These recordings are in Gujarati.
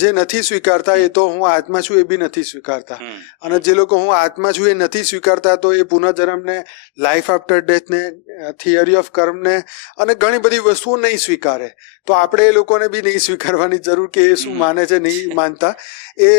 જે નથી સ્વીકારતા એ તો હું આત્મા છું એ બી નથી સ્વીકારતા, અને જે લોકો હું આત્મા છું એ નથી સ્વીકારતા તો એ પુનર્જન્મને, લાઈફ આફ્ટર ડેથને, થિયરી ઓફ કર્મને અને ઘણી બધી વસ્તુઓ નહીં સ્વીકારે. તો આપણે એ લોકોને બી નહીં સ્વીકારવાની જરૂર કે એ શું માને છે નહીં માનતા, એ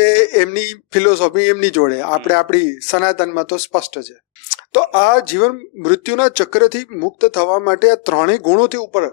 એમની ફિલોસોફી એમની જોડે, આપણે આપણી સનાતનમાં તો સ્પષ્ટ છે. તો આ જીવન મૃત્યુના ચક્રથી મુક્ત થવા માટે આ ત્રણેય ગુણોથી ઉપર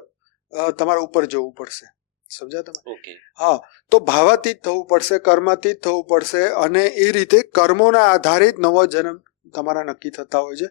તમારે ઉપર જવું પડશે. સમજ્યા તમે? હા, તો ભાવાતીત થવું પડશે, કર્માતીત થવું પડશે, અને એ રીતે કર્મોના આધારે જ નવો જન્મ તમારા નક્કી થતા હોય છે.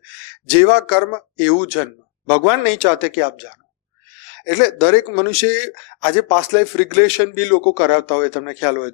જેવા કર્મ એવું જન્મ. ભગવાન નહીં ચાહતે કે આપ જાણો. એટલે દરેક મનુષ્ય આજે પાસ્ટ લાઈફ રિગ્રેશન બી લોકો કરાવતા હોય, તમને ખ્યાલ હોય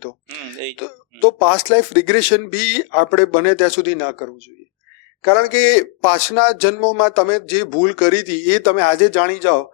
તો પાસ્ટ લાઈફ રિગ્રેશન બી આપણે બને ત્યાં સુધી ના કરવું જોઈએ. કારણ કે પાછના જન્મોમાં તમે જે ભૂલ કરી હતી એ તમે આજે જાણી જાઓ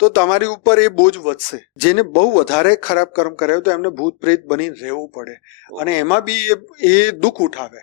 તો તમારી ઉપર એ બોજ વધશે. જેને બહુ વધારે ખરાબ કર્મ કર્યો તો એમને ભૂત પ્રેત બનીને રહેવું પડે, અને એમાં બી એ દુઃખ ઉઠાવે,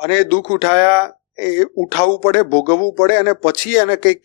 અને એ દુઃખ ઉઠાવવું પડે, ભોગવવું પડે, અને પછી એને કંઈક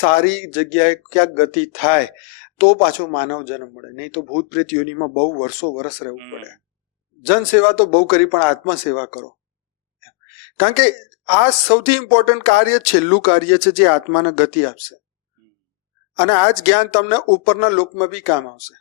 સારી જગ્યાએ ક્યાંક ગતિ થાય તો પાછો માનવ જન્મ મળે. નહીં તો ભૂત પ્રેત યોનિમાં બહુ વર્ષ રહેવું પડે. જનસેવા તો બહુ કરી, પણ આત્મા સેવા કરો. કારણ કે આ સૌથી ઇમ્પોર્ટન્ટ કાર્ય, છેલ્લું કાર્ય છે જે આત્માને ગતિ આપશે. અને આ જ જ્ઞાન તમને ઉપરના લોકમાં બી કામ આવશે.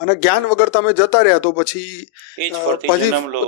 અને જ્ઞાન વગર તમે જતા રહ્યા તો પછી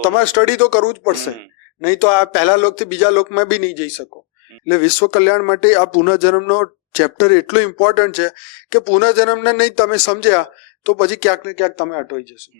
તમારે સ્ટડી તો કરવું જ પડશે, નહીં તો આ પહેલા લોકથી બીજા લોકમાં બી નહીં જઈ શકો. એટલે વિશ્વ કલ્યાણ માટે આ પુનર્જન્મનો ચેપ્ટર એટલું ઇમ્પોર્ટન્ટ છે કે પુનર્જન્મને નહીં તમે સમજ્યા તો પછી ક્યાંક ને ક્યાંક તમે અટવાઈ જશો,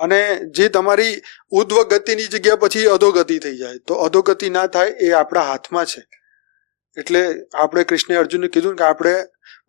અને જે તમારી ઉધ્વ ગતિની જગ્યા પછી અધોગતિ થઈ જાય. તો અધોગતિ ના થાય એ આપણા હાથમાં છે. એટલે આપણે કૃષ્ણે અર્જુનને કીધું કે આપણે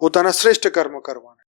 પોતાના શ્રેષ્ઠ કર્મ કરવાના.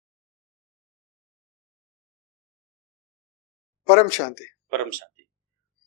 પરમ શાંતિ. પરમ શાંતિ.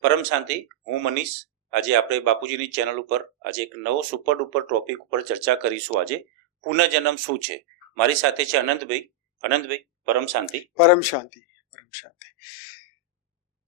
પરમ શાંતિ. હું મનીષ. આજે આપણે બાપુજીની ચેનલ ઉપર આજે એક નવો સુપર ડુપર ટોપિક ઉપર ચર્ચા કરીશું. આજે પુનર્જન્મ શું છે. મારી સાથે છે અનંતભાઈ. અનંતભાઈ, પરમ શાંતિ. પરમ શાંતિ. પરમ શાંતિ.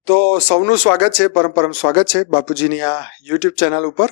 તો સૌનું સ્વાગત છે, પરમ સ્વાગત છે બાપુજીની આ યુટ્યુબ ચેનલ ઉપર.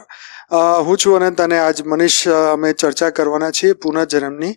હું છું અનંત, અને આજ મનીષ અમે ચર્ચા કરવાના છીએ પુનર્જન્મની.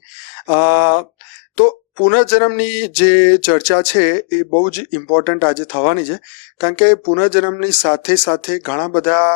તો પુનર્જન્મની જે ચર્ચા છે એ બહુ જ ઇમ્પોર્ટન્ટ આજે થવાની છે, કારણ કે પુનર્જન્મની સાથે સાથે ઘણા બધા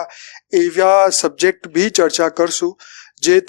એવા સબ્જેક્ટ બી ચર્ચા કરશું જે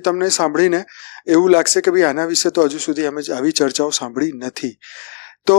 તમને સાંભળીને એવું લાગશે કે ભાઈ આના વિશે તો હજુ સુધી અમે આવી ચર્ચાઓ સાંભળી નથી. તો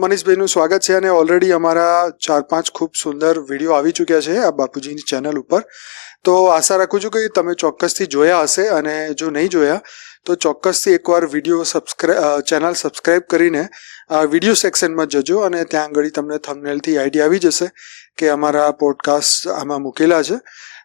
મનીષભાઈનું સ્વાગત છે, અને ઓલરેડી અમારા 4-5 ખૂબ સુંદર વિડીયો આવી ચૂક્યા છે આ બાપુજીની ચેનલ ઉપર. તો આશા રાખું છું કે તમે ચોક્કસથી જોયા હશે, અને જો નહીં જોયા તો ચોક્કસથી એકવાર ચેનલ સબસ્ક્રાઈબ કરીને વિડીયો સેક્શનમાં જજો, અને ત્યાં આગળ તમને થંબનેલથી આઈડિયા આવી જશે કે અમારા પોડકાસ્ટ આમાં મૂકેલા છે.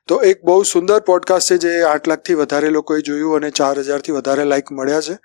તો એક બહુ સુંદર પોડકાસ્ટ છે જે 8 લાખથી વધારે લોકોએ જોયું અને 4000થી વધારે લાઈક મળ્યા છે.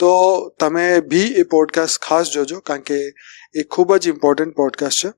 તો તમે બી એ પોડકાસ્ટ ખાસ જોજો, કારણ કે એ ખૂબ જ ઇમ્પોર્ટન્ટ પોડકાસ્ટ છે.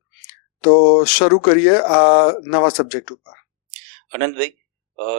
તો શરૂ કરીએ આ નવા સબ્જેક્ટ ઉપર. અનંતભાઈ,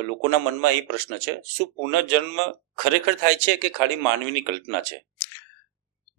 લોકોના મનમાં એ પ્રશ્ન છે, શું પુનર્જન્મ ખરેખર થાય છે કે ખાલી માનવીની કલ્પના છે?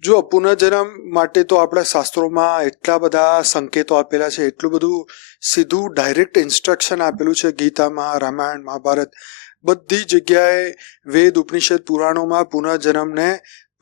જો પુનર્જન્મ માટે તો આપણા શાસ્ત્રોમાં એટલા બધા સંકેતો આપેલા છે, એટલું બધું સીધું ડાયરેક્ટ ઇન્સ્ટ્રક્શન આપેલું છે. ગીતામાં, રામાયણ, મહાભારત, બધી જગ્યાએ વેદ, ઉપનિષદ, પુરાણોમાં પુનર્જન્મને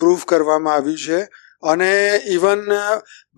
પ્રૂવ કરવામાં આવ્યું છે. અને ઇવન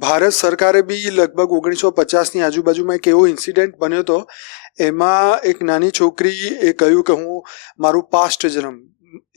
ભારત સરકારે બી લગભગ 1950ની આજુબાજુમાં એક એવો ઇન્સિડન્ટ બન્યો હતો, એમાં એક નાની છોકરી એ કહ્યું કે હું મારું પાસ્ટ જન્મ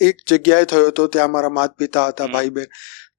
એક જગ્યાએ થયો હતો, ત્યાં મારા માતા પિતા હતા, ભાઈ બહેન.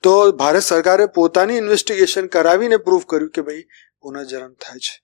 તો ભારત સરકારે પોતાની ઇન્વેસ્ટિગેશન કરાવીને પ્રૂફ કર્યું કે ભાઈ પુનર્જન્મ થાય છે.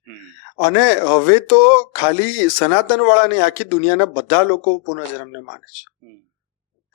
અને હવે તો ખાલી સનાતન વાળા નહીં, આખી દુનિયાના બધા લોકો પુનર્જન્મને માને છે.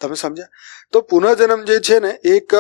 તમે સમજ્યા? તો પુનર્જન્મ જે છે ને એક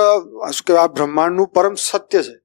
શું કહેવાય, આ બ્રહ્માંડનું પરમ સત્ય છે.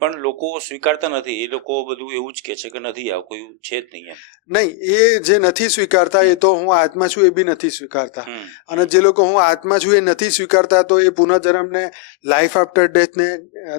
પણ લોકો સ્વીકારતા નથી. એ લોકો બધું એવું જ કહે છે કે નથી, આવું કોઈ છે જ નહીં. નહીં, એ જે નથી સ્વીકારતા એ તો હું આત્મા છું એ બી નથી સ્વીકારતા, અને જે લોકો હું આત્મા છું એ નથી સ્વીકારતા તો એ પુનર્જન્મને, લાઈફ આફ્ટર ડેથને,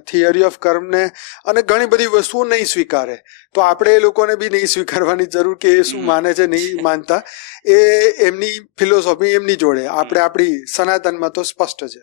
થિયરી ઓફ કર્મને અને ઘણી બધી વસ્તુઓ નહીં સ્વીકારે. તો આપણે એ લોકોને બી નહીં સ્વીકારવાની જરૂર કે એ શું માને છે નહીં માનતા, એ એમની ફિલોસોફી એમની જોડે, આપણે આપણી સનાતનમાં તો સ્પષ્ટ છે.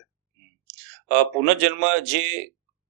પુનર્જન્મ જે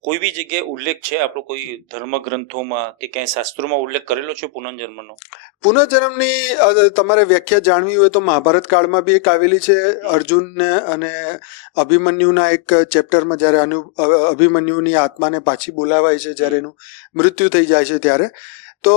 કોઈ બી જગ્યાએ ઉલ્લેખ છે આપણો કોઈ ધર્મ ગ્રંથોમાં કે ક્યાંય શાસ્ત્રોમાં ઉલ્લેખ કરેલો છે પુનર્જન્મનો? પુનર્જન્મની તમારે વ્યાખ્યા જાણવી હોય તો મહાભારત કાળમાં બી એક આવેલી છે. અર્જુનને અને અભિમન્યુના એક ચેપ્ટરમાં જ્યારે અભિમન્યુની આત્માને પાછી બોલાવાય છે, જ્યારે એનું મૃત્યુ થઈ જાય છે ત્યારે, તો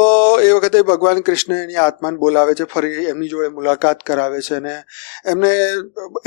એ વખતે ભગવાન કૃષ્ણ એની આત્માને બોલાવે છે, ફરી એમની જોડે મુલાકાત કરાવે છે અને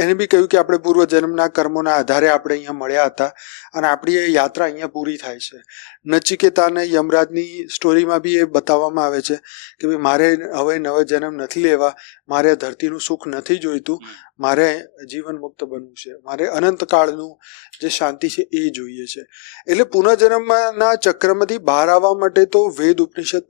એને બી કહ્યું કે આપણે પૂર્વજન્મના કર્મોના આધારે આપણે અહીંયા મળ્યા હતા અને આપણી એ યાત્રા અહીંયા પૂરી થાય છે. નચિકેતા અને યમરાજની સ્ટોરીમાં બી એ બતાવવામાં આવે છે કે ભાઈ મારે હવે નવો જન્મ નથી લેવા, મારે ધરતીનું સુખ નથી જોઈતું, મારે જીવન મુક્ત બનવું છે, મારે અનંતકાળનું જે શાંતિ છે એ જોઈએ છે. એટલે પુનર્જન્મના ચક્રમાંથી બહાર આવવા માટે તો વેદ ઉપનિષદ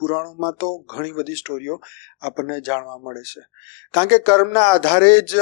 પુરાણોમાં તો ઘણી બધી સ્ટોરીઓ આપણને જાણવા મળે છે, કારણ કે કર્મના આધારે જ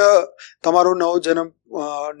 તમારો નવો જન્મ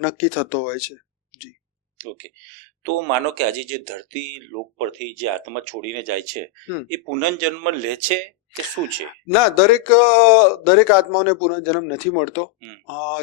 નક્કી થતો હોય છે. જી ઓકે. તો માનો કે આજે જે ધરતી લોક પરથી જે આત્મા છોડીને જાય છે એ પુનર્જન્મ લે છે કે શું છે? ના, દરેક આત્માઓને પુનર્જન્મ નથી મળતો.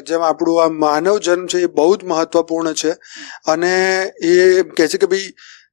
જેમ આપણું આ માનવ જન્મ છે એ બહુ જ મહત્વપૂર્ણ છે અને એ કહે છે કે ભાઈ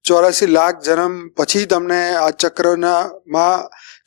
84 લાખ જન્મ પછી તમને આ ચક્રમાં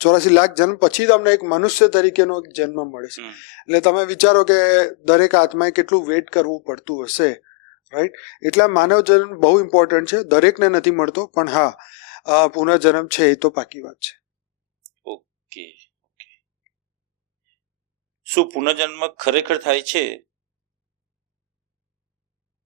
84 લાખ જન્મ પછી તમને એક મનુષ્ય તરીકેનો એક જન્મ મળે છે. એટલે તમે વિચારો કે દરેક આત્માએ કેટલું વેઇટ કરવું પડતું હશે, રાઈટ? એટલે માનવ જન્મ બહુ ઇમ્પોર્ટન્ટ છે, દરેકને નથી મળતો, પણ હા પુનર્જન્મ છે એ તો પાકી વાત છે. ઓકે. શું પુનર્જન્મ ખરેખર થાય છે?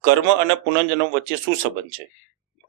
કર્મ અને પુનર્જન્મ વચ્ચે શું સંબંધ છે?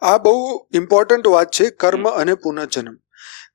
આ બહુ ઇમ્પોર્ટન્ટ વાત છે, કર્મ અને પુનર્જન્મ,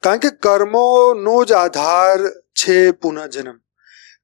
કારણ કે કર્મોનો જ આધાર છે પુનર્જન્મ.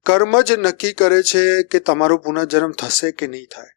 કર્મ જ નક્કી કરે છે કે તમારો પુનર્જન્મ થશે કે નહીં થાય.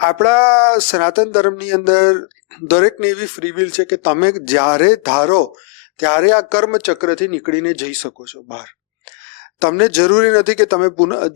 આપણા સનાતન ધર્મની અંદર દરેકને એવી ફ્રી વિલ છે કે તમે જ્યારે ધારો ત્યારે આ કર્મ ચક્રથી નીકળીને જઈ શકો છો બહાર. તમને જરૂરી નથી કે તમે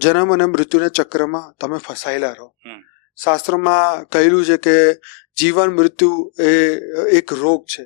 જન્મ અને મૃત્યુના ચક્રમાં તમે ફસાયેલા રહો. શાસ્ત્રમાં કહેલું છે કે જીવન મૃત્યુ એ એક રોગ છે,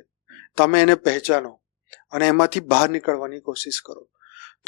તમે એને પહેચાનો અને એમાંથી બહાર નીકળવાની કોશિશ કરો.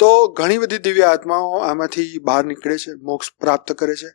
તો ઘણી બધી દિવ્ય આત્માઓ આમાંથી બહાર નીકળે છે, મોક્ષ પ્રાપ્ત કરે છે.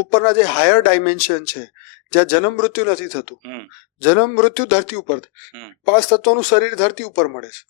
ઉપરના જે હાયર ડાયમેન્શન છે જ્યાં જન્મ મૃત્યુ નથી થતું, જન્મ મૃત્યુ ધરતી ઉપર, 5 તત્વોનું શરીર ધરતી ઉપર મળે છે.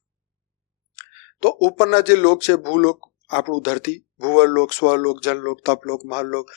તો ઉપરના જે લોક છે, ભૂલોક, આપણું ધરતી, ભુવરલોક, સ્વરલોક, જનલોક, તપલોક, મહરલોક,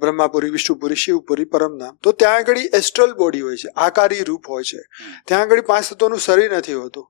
બ્રહ્માપુરી, વિષ્ણુપુરી, શિવપુરી, પરમધામ, તો ત્યાં આગળ એસ્ટ્રલ બોડી હોય છે, આકારી રૂપ હોય છે. ત્યાં આગળ 5 તત્વોનું શરીર નથી હોતું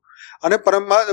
અને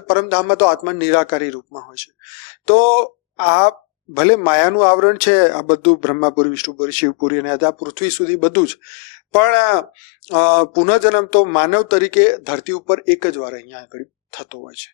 પરમધામમાં તો આત્મા નિરાકારી રૂપમાં હોય છે. તો આ ભલે માયાનું આવરણ છે આ બધું, બ્રહ્માપુરી, વિષ્ણુપુરી, શિવપુરી અને આ પૃથ્વી સુધી બધું જ, પણ પુનર્જન્મ તો માનવ તરીકે ધરતી ઉપર એક જ વાર અહીંયા આગળ થતો હોય છે.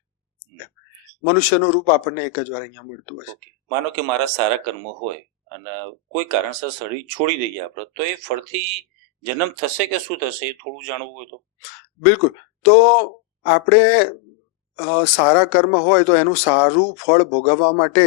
મનુષ્યનું રૂપ આપણને એક જ વાર અહીંયા મળતું હોય છે. માનો કે મારા સારા કર્મો હોય અને કોઈ કારણસર શરીર છોડી દઈએ આપણે, તો એ ફરતી જન્મ થશે કે શું થશે એ થોડું જાણવું હોય તો? બિલકુલ. તો આપણે સારા કર્મ હોય તો એનું સારું ફળ ભોગવવા માટે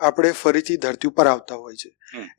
આપણે ફરીથી ધરતી ઉપર આવતા હોય છે.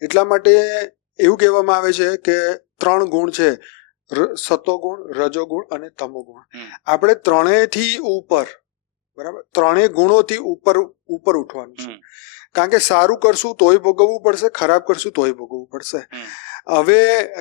એટલા માટે એવું કહેવામાં આવે છે કે 3 ગુણ છે, સતોગુણ, રજોગુણ અને તમોગુણ. આપણે ત્રણેયથી ઉપર, બરાબર, 3 ગુણોથી ઉપર ઉઠવાનું છે. કારણ કે સારું કરશું તોય ભોગવવું પડશે, ખરાબ કરશું તોય ભોગવવું પડશે. હવે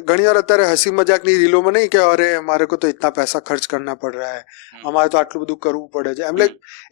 ઘણી વાર અત્યારે હસી મજાકની રીલોમાં નહીં કે અરે અમારે કો તો ઇતના પૈસા ખર્ચ કરના પડ રહા હૈ, અમારે તો આટલું બધું કરવું પડે છે, એટલે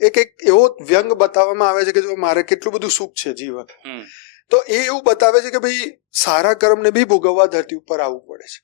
એક એવો વ્યંગ બતાવવામાં આવે છે કે જો મારે કેટલું બધું સુખ છે જીવન, તો એ એવું બતાવે છે કે ભાઈ સારા કર્મને બી ભોગવવા ધરતી ઉપર આવવું પડે છે.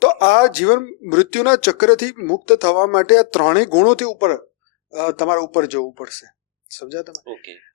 તો આ જીવન મૃત્યુના ચક્રથી મુક્ત થવા માટે આ 3 ગુણોથી ઉપર તમારે ઉપર જવું પડશે. સમજ્યા તમે?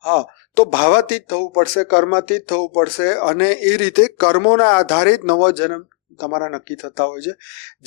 હા. તો ભાવાતીત થવું પડશે, કર્માતીત થવું પડશે અને એ રીતે કર્મોના આધારે જ નવો જન્મ તમારા નક્કી થતા હોય છે.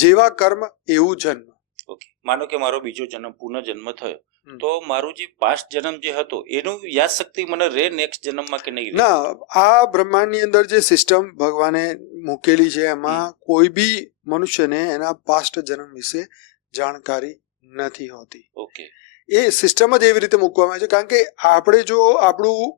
જેવા કર્મ એવું જન્મ. ઓકે. માનો કે મારો બીજો જન્મ પુનર્જન્મ થયો, તો મારું જે પાસ્ટ જન્મ જે હતો એનું યાદ શક્તિ મને રે નેક્સ્ટ જન્મમાં કે નહીં? ના, આ બ્રહ્માંડની અંદર જે સિસ્ટમ ભગવાને મૂકેલી છે એમાં કોઈ બી મનુષ્યને એના પાસ્ટ જન્મ વિશે જાણકારી નથી હોતી. ઓકે. એ સિસ્ટમ જ એવી રીતે મૂકવામાં આવે છે, કારણ કે આપણે જો આપણું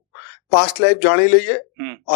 પાસ્ટ લાઈફ જાણી લઈએ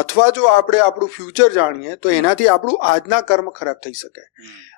અથવા જો આપણે આપણું ફ્યુચર જાણીએ તો એનાથી આપણું આજના કર્મ ખરાબ થઈ શકે.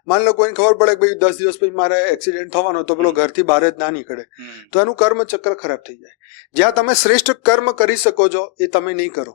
માન લો કોઈને ખબર પડે કે ભાઈ 10 દિવસ પછી મારે એક્સિડન્ટ થવાનો, તો પેલો ઘરથી બહાર જ ના નીકળે, તો એનું કર્મ ચક્ર ખરાબ થઈ જાય. જ્યાં તમે શ્રેષ્ઠ કર્મ કરી શકો છો એ તમે નહીં કરો,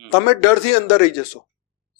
તમે ડરથી અંદર રહી જશો.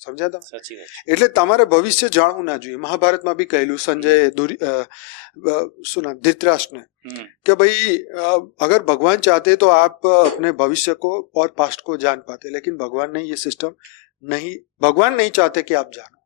સમજ્યા તમે? સાચી વાત. એટલે તમારે ભવિષ્ય જાણવું ના જોઈએ. મહાભારતમાં બી કહેલું સંજય શું નામ ધૃતરાષ્ટ્રને कि भाई अगर भगवान चाहते तो आप अपने भविष्य को और पास्ट को जान पाते, लेकिन भगवान ने ये सिस्टम नहीं, भगवान नहीं चाहते कि आप जानो.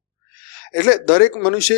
એટલે દરેક મનુષ્ય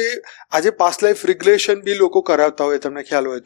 આજે પાસ્ટ લાઈફ રિગ્રેશન બી લોકો કરાવતા હોય, તમને ખ્યાલ હોય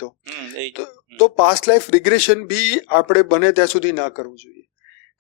તો પાસ્ટ લાઈફ રિગ્રેશન બી આપણે બને ત્યાં સુધી ના કરવું જોઈએ.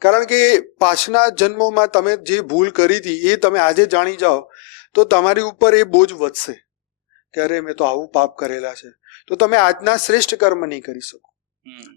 કારણ કે પાછના જન્મોમાં તમે જે ભૂલ કરી હતી એ તમે આજે જાણી જાઓ તો તમારી ઉપર એ બોજ વધશે કે અરે મેં તો આવું પાપ કરેલા છે, તો તમે આજના શ્રેષ્ઠ કર્મ નહીં કરી શકો.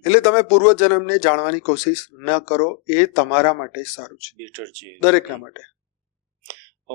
એટલે તમે પૂર્વજન્મને જાણવાની કોશિશ ન કરો, એ તમારા માટે સારું છે, દરેકના માટે.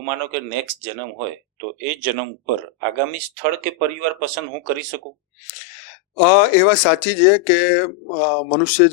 માનો કે નેક્સ્ટ જન્મ હોય તો એ જન્મ ઉપર આગામી સ્થળ કે પરિવાર પસંદ હું કરી શકું? એ વાત સાચી છે કે મનુષ્ય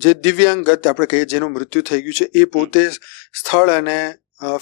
જે દિવ્યાંગ ગત આપણે કહીએ, જેનું મૃત્યુ થઈ ગયું છે, એ પોતે સ્થળ અને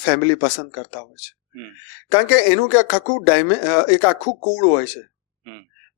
ફેમિલી પસંદ કરતા હોય છે. કારણ કે એનું કે એક આખું કુળ હોય છે,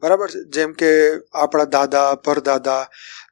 બરાબર છે. જેમ કે આપણા દાદા પરદાદા,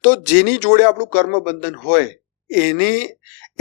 તો જેની જોડે આપણું કર્મ બંધન હોય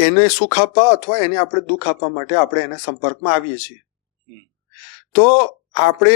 એને સુખ આપવા અથવા એને આપણે દુઃખ આપવા માટે આપણે એના સંપર્કમાં આવીએ છીએ. તો આપણે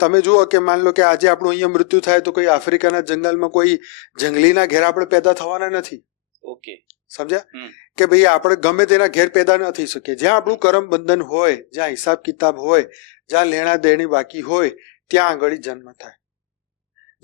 તમે જુઓ કે માન લો કે આજે આપણું અહીંયા મૃત્યુ થાય તો કોઈ આફ્રિકાના જંગલમાં કોઈ જંગલીના ઘેર આપણે પેદા થવાના નથી. ઓકે, સમજ્યા? કે ભાઈ આપણે ગમે તેના ઘેર પેદા ન થઈ શકીએ. જ્યાં આપણું કર્મ બંધન હોય, જ્યાં હિસાબ કિતાબ હોય, જ્યાં લેણા દેણી બાકી હોય, ત્યાં આગળ જન્મ થાય.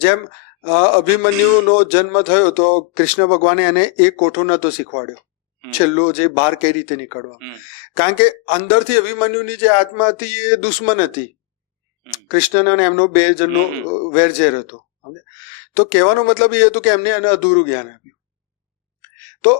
જેમ અભિમન્યુનો જન્મ થયો તો કૃષ્ણ ભગવાને એને એક કોઠો નતો શીખવાડ્યો, છેલ્લો જે બહાર કઈ રીતે નીકળવા. કારણ કે અંદરથી અભિમન્યુની જે આત્મા હતી એ દુશ્મન હતી કૃષ્ણ અને એમનો બે જણનો વેરઝેર હતો. તો કહેવાનો મતલબ એ હતું કે એમને એને અધૂરું જ્ઞાન આપ્યું. તો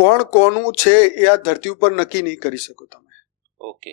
કોણ કોનું છે એ આ ધરતી ઉપર નક્કી નહીં કરી શકો તમે. ઓકે,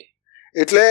એટલે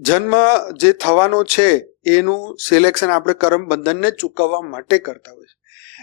જન્મ જે થવાનો છે એનું સિલેક્શન આપણે કર્મ બંધનને ચૂકવવા માટે કરતા હોય છે.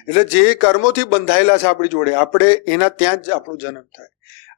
એટલે જે કર્મોથી બંધાયેલા છે આપણી જોડે, આપણે એના ત્યાં જ આપણો જન્મ થાય.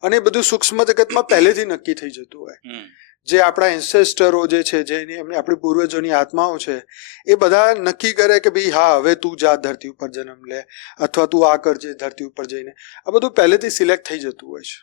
અને બધું સૂક્ષ્મ જગતમાં પહેલેથી નક્કી થઈ જતું હોય. જે આપણા એન્સેસ્ટરો જે છે, જે આપણી પૂર્વજોની આત્માઓ છે, એ બધા નક્કી કરે કે ભાઈ હા હવે તું જા ધરતી ઉપર જન્મ લે, અથવા તું આ કરજે ધરતી ઉપર જઈને. આ બધું પહેલેથી સિલેક્ટ થઈ જતું હોય છે.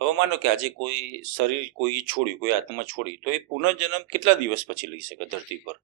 હવે માનો કે આજે કોઈ શરીર કોઈ છોડ્યું, કોઈ આત્મા છોડી, તો એ પુનર્જન્મ કેટલા દિવસ પછી લઈ શકે ધરતી પર?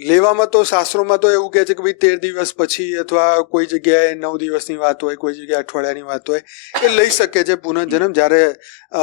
લેવામાં તો શાસ્ત્રોમાં તો એવું કહે છે કે ભાઈ 13 દિવસ પછી, અથવા કોઈ જગ્યાએ 9 દિવસની વાત હોય, કોઈ જગ્યાએ અઠવાડિયાની વાત હોય, એ લઈ શકે છે પુનર્જન્મ જ્યારે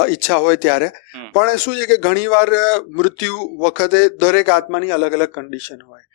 ઈચ્છા હોય ત્યારે. પણ શું છે કે ઘણી વાર મૃત્યુ વખતે દરેક આત્માની અલગ અલગ કન્ડિશન હોય.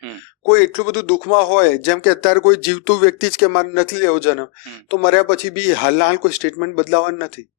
કોઈ એટલું બધું દુઃખમાં હોય, જેમ કે અત્યારે કોઈ જીવતું વ્યક્તિ જ કે મારે નથી લેવો જન્મ, તો મર્યા પછી બી હાલ કોઈ સ્ટેટમેન્ટ બદલાવાનું નથી,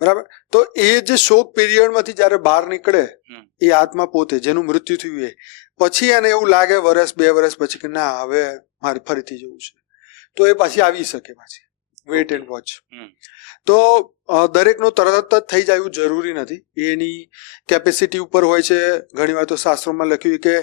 બરાબર. તો એ જે શોક પીરિયડમાંથી જયારે બહાર નીકળે એ આત્મા પોતે, જેનું મૃત્યુ થયું એ, પછી એને એવું લાગે વર્ષ 2 વર્ષ પછી કે ના હવે મારે ફરીથી જવું છે, તો એ પાછી આવી શકે. પાછી વેઇટ એન્ડ વોચ. તો દરેકનો તરત જ થઈ જાય એવું જરૂરી નથી, એની કેપેસિટી ઉપર હોય છે. ઘણી વાર તો શાસ્ત્રોમાં લખ્યું કે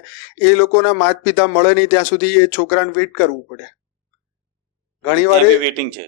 એ લોકોના માતા પિતા મળે નહીં ત્યાં સુધી એ છોકરાને વેઇટ કરવું પડે. ઘણી વાર વેઇટિંગ છે.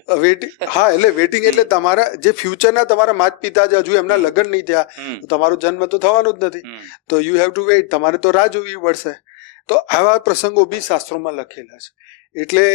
હા, એટલે વેઇટિંગ એટલે તમારા જે ફ્યુચરના તમારા માતા પિતા હજુ એમના લગ્ન નહીં થયા, તમારો જન્મ તો થવાનો જ નથી, તો યુ હેવ ટુ વેઇટ, તમારે તો રાહ જોવી પડશે. તો આવા પ્રસંગો બી શાસ્ત્રોમાં લખેલા છે. એટલે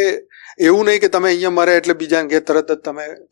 એવું નહીં કે તમે અહીંયા મરે એટલે બીજા ઘેર તરત જ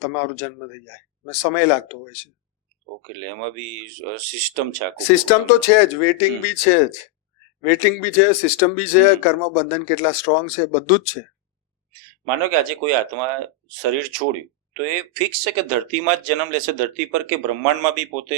તમારો જન્મ થઈ જાય, સમય લાગતો હોય છે. ઓકે, એટલે એમાં બી સિસ્ટમ છે. સિસ્ટમ તો છે જ, વેઇટિંગ બી છે જ, વેઇટિંગ બી છે, સિસ્ટમ બી છે, કર્મ બંધન કેટલા સ્ટ્રોંગ છે, બધું જ છે. માનો કે આજે કોઈ આત્મા શરીર છોડ્યું તો એ ફિક્સ છે કે ધરતીમાં જ જન્મ લેશે ધરતી પર, કે બ્રહ્માંડમાં બી પોતે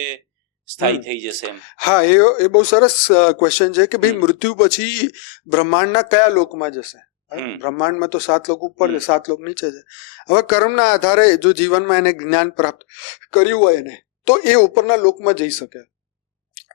સ્થાયી થઈ જશે એમ? હા, એ બહુ સરસ ક્વેશ્ચન છે કે ભાઈ મૃત્યુ પછી બ્રહ્માંડના કયા લોકમાં જશે? બ્રહ્માંડમાં તો 7 લોક ઉપર છે, 7 લોક નીચે છે. હવે કર્મના આધારે જો જીવનમાં એને જ્ઞાન પ્રાપ્ત કર્યું હોય ને તો એ ઉપરના લોકમાં જઈ શકે.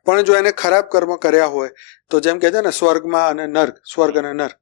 પણ જો એને ખરાબ કર્મ કર્યા હોય તો જેમ કે છે ને સ્વર્ગમાં અને નર્ક, સ્વર્ગ અને નર્ક,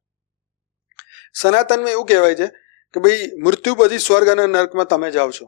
સનાતનમાં એવું કહેવાય છે કે ભાઈ મૃત્યુ પછી સ્વર્ગ અને નર્કમાં તમે જાઓ છો.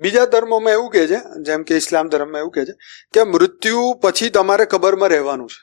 બીજા ધર્મોમાં એવું કહે છે, જેમ કે ઇસ્લામ ધર્મમાં એવું કહે છે કે મૃત્યુ પછી તમારે કબરમાં રહેવાનું છે,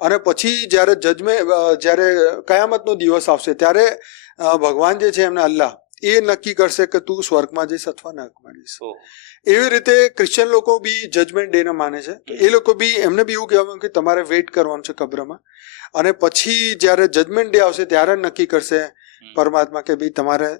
અને પછી જ્યારે કયામતનો દિવસ આવશે ત્યારે ભગવાન જે છે એમના અલ્લાહ એ નક્કી કરશે કે તું સ્વર્ગમાં જઈશ અથવા નર્કમાં જઈશ. એવી રીતે ક્રિશ્ચિયન લોકો બી જજમેન્ટ ડે ને માને છે. એ લોકો બી એમને બી એવું કહેવાનું કે તમારે વેઇટ કરવાનું છે કબ્રમાં, અને પછી જ્યારે જજમેન્ટ ડે આવશે ત્યારે નક્કી કરશે પરમાત્મા કે ભાઈ તમારે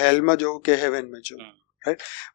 હેલમાં જવું કે હેવનમાં જવું.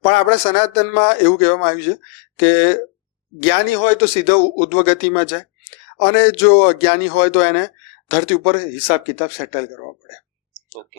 પણ આપણા સનાતનમાં એવું કહેવામાં આવ્યું છે કે જ્ઞાની હોય તો સીધો ઉદ્વગતિમાં જાય, અને જો અજ્ઞાની હોય તો એને ધરતી ઉપર હિસાબ કિતાબ સેટલ કરવા પડે,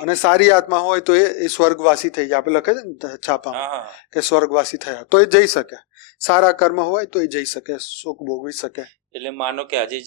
અને સારી આત્મા હોય તો એ સ્વર્ગવાસી થઈ જાય. આપણે લખે છે ને છાપામાં કે સ્વર્ગવાસી થયા તો એ જઈ શકે, સારા કર્મ હોય તો એ જઈ શકે, સુખ ભોગવી શકે. એટલે માનો કે આજે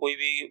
કોઈ બી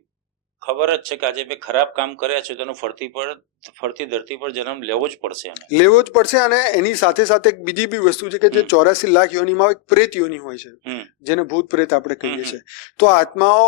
ખબર જ છે કે આજે મેં ખરાબ કામ કર્યા છે તો એનું ફરતી ધરતી પર જન્મ લેવો જ પડશે, લેવો જ પડશે. અને એની સાથે સાથે એક બીજી બી વસ્તુ છે કે જે 84 લાખ યોનિમાં એક પ્રેત યોનિ હોય છે, જેને ભૂત પ્રેત આપણે કહીએ છીએ. તો આત્માઓ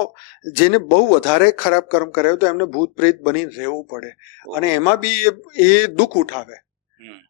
જેને બહુ વધારે ખરાબ કર્મ કર્યા તો એમને ભૂત પ્રેત બની રહેવું પડે, અને એમાં બી એ દુઃખ ઉઠાવે,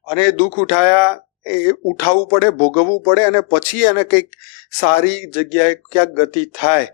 અને એ દુઃખ ઉઠાવવું પડે, ભોગવવું પડે, અને પછી એને કંઈક સારી જગ્યાએ ક્યાંક ગતિ થાય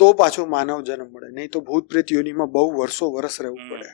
તો પાછો માનવ જન્મ મળે. નહીં તો ભૂત પ્રેત યોનિમાં બહુ વર્ષ રહેવું પડે.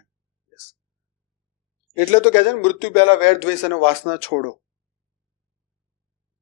એટલે તો કહે છે ને, મૃત્યુ પહેલા વેર દ્વેષ અને વાસના છોડો,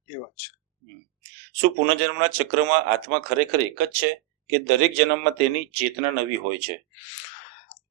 એ વાત છે. શું પુનર્જન્મના ચક્રમાં આત્મા ખરેખર એક જ છે કે દરેક જન્મમાં તેની ચેતના નવી હોય છે?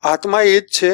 આત્મા એ જ છે,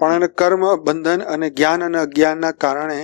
પણ એને કર્મ બંધન અને જ્ઞાન અને અજ્ઞાનના કારણે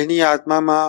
એની આત્મામાં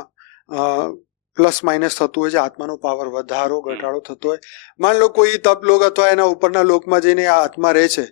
પ્લસ માઇનસ થતું હોય છે. આત્માનો પાવર વધારો ઘટાડો થતો હોય. માન લો કોઈ તપ લોક અથવા એના ઉપરના લોકમાં જઈને આ આત્મા રહે છે,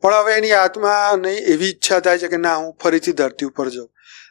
પણ હવે એની આત્મા નહીં એવી ઈચ્છા થાય છે કે ના હું ફરીથી ધરતી ઉપર જાઉં,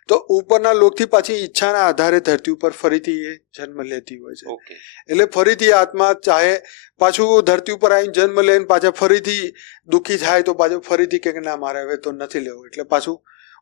તો ઉપરના લોકથી પાછી ઈચ્છાના આધારે ધરતી ઉપર ફરીથી એ જન્મ લેતી હોય છે. એટલે ફરીથી આત્મા ચાહે પાછું ધરતી ઉપર આવીને જન્મ લઈને પાછા ફરીથી દુઃખી થાય તો પાછું ફરીથી કે ના મારે હવે તો નથી લેવું, એટલે પાછું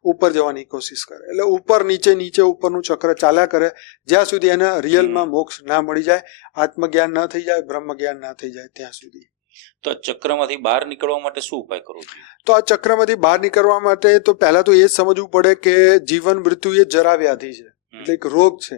ઉપર જવાની કોશિશ કરે. એટલે ઉપર નીચે ઉપરનું ચક્ર ચાલ્યા કરે જ્યાં સુધી એને રિયલમાં મોક્ષ ના મળી જાય, આત્મજ્ઞાન ના થઈ જાય, બ્રહ્મ જ્ઞાન ના થઈ જાય ત્યાં સુધી. તો આ ચક્રમાંથી બહાર નીકળવા માટે શું ઉપાય કરવો જોઈએ? તો આ ચક્રમાંથી બહાર નીકળવા માટે તો પહેલા તો એ જ સમજવું પડે કે જીવન મૃત્યુ એ જરા વ્યાધિ છે, એટલે એક રોગ છે.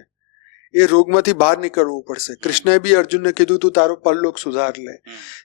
એ રોગમાંથી બહાર નીકળવું પડશે. કૃષ્ણએ બી અર્જુનને કીધું તું તારો પરલોક સુધાર લે,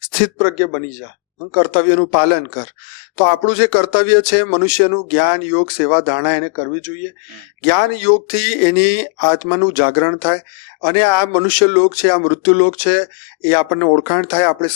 સ્થિત પ્રજ્ઞ બની જા, કર્તવ્યનું પાલન કર. તો આપણું જે કર્તવ્ય છે મનુષ્યનું જ્ઞાન યોગ સેવા ધારણા એને કરવી જોઈએ. જ્ઞાન યોગથી એની આત્માનું જાગરણ થાય, અને આ મનુષ્ય લોક છે, આ મૃત્યુ લોક છે, એ આપણને ઓળખાણ થાય, આપણે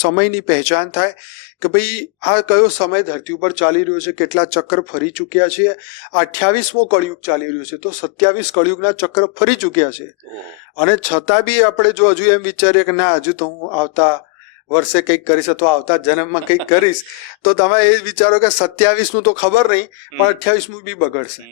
સમયની પહેચાન થાય કે ભાઈ આ કયો સમય ધરતી ઉપર ચાલી રહ્યો છે, કેટલા ચક્ર ફરી ચૂક્યા છે. 28મો કળિયુગ ચાલી રહ્યો છે, તો 27 કળિયુગના ચક્ર ફરી ચૂક્યા છે, અને છતાં બી આપણે જો હજુ એમ વિચારીએ કે ના હજુ તો હું આવતા વર્ષે કંઈક કરીશ અથવા આવતા જન્મમાં કંઈક કરીશ, તો તમે એ વિચારો કે 27નું તો ખબર નહીં, પણ 28મું બી બગડશે.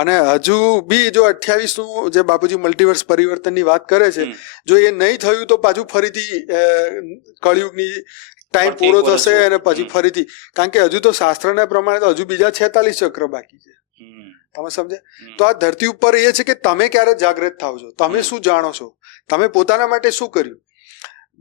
અને હજુ બી જો 28નું જે બાપુજી મલ્ટીવર્સ પરિવર્તનની વાત કરે છે, જો એ નહીં થયું તો પાછું ફરીથી કળિયુગની ટાઈમ પૂરો થશે, અને પછી ફરીથી, કારણ કે હજુ તો શાસ્ત્રના પ્રમાણે તો હજુ બીજા 46 ચક્ર બાકી છે. તમે સમજે? તો આ ધરતી ઉપર એ છે કે તમે ક્યારે જાગૃત થાવ છો, તમે શું જાણો છો, તમે પોતાના માટે શું કર્યું.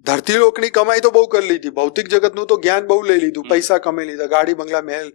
ધરતી લોકની કમાઈ તો બહુ કરી લીધી, ભૌતિક જગતનું તો જ્ઞાન બહુ લઈ લીધું, પૈસા કમાઈ લીધા, ગાડી બંગલા મહેલ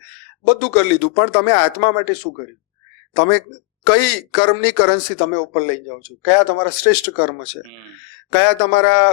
બધું કરી લીધું, પણ તમે આત્મા માટે શું કર્યું? તમે કઈ કર્મની કરન્સી તમે ઉપર લઈ જાઓ છો, કયા તમારા શ્રેષ્ઠ કર્મ છે, કયા તમારા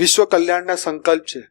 વિશ્વ કલ્યાણના સંકલ્પ છે,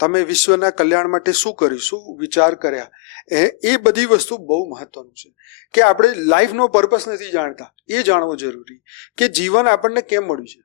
તમે વિશ્વના કલ્યાણ માટે શું કર્યું, શું વિચાર કર્યા. એ બધી વસ્તુ બહુ મહત્વનું છે કે આપણે લાઈફનો પર્પસ નથી જાણતા, એ જાણવું જરૂરી કે જીવન આપણને કેમ મળ્યું છે.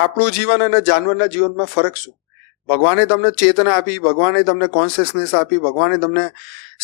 આપણું જીવન અને જાનવરના જીવનમાં ફરક શું? ભગવાને તમને ચેતના આપી, ભગવાને તમને કોન્શિયસનેસ આપી, ભગવાને તમને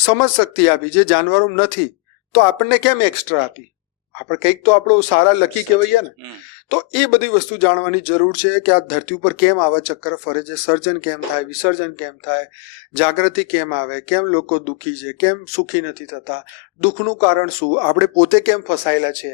સમજ શક્તિ આપી જે જાનવરો નથી, તો આપણને કેમ એક્સ્ટ્રા આપી? આપણે કંઈક તો આપણું સારા લકી કહેવાય ને. તો એ બધી વસ્તુ જાણવાની જરૂર છે કે આ ધરતી ઉપર કેમ આવા ચક્કર ફરે છે, સર્જન કેમ થાય, વિસર્જન કેમ થાય, જાગૃતિ કેમ આવે, કેમ લોકો દુઃખી છે, કેમ સુખી નથી થતા, દુઃખનું કારણ શું, આપણે પોતે કેમ ફસાયેલા છે,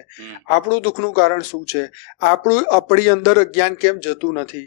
આપણું દુઃખનું કારણ શું છે, આપણી અંદર જ્ઞાન કેમ જતું નથી,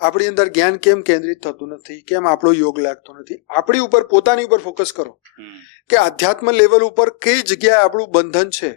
આપણી અંદર જ્ઞાન કેમ કેન્દ્રિત થતું નથી, કેમ આપણો યોગ લાગતો નથી. આપણી ઉપર પોતાની ઉપર ફોકસ કરો કે આધ્યાત્મ લેવલ ઉપર કઈ જગ્યાએ આપણું બંધન છે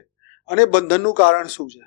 અને બંધનનું કારણ શું છે.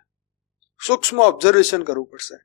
સૂક્ષ્મ ઓબ્ઝર્વેશન કરવું પડશે.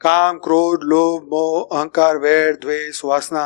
કામ, ક્રોધ, લોભ, મોહ, અહંકાર, વેર, દ્વેષ, વાસના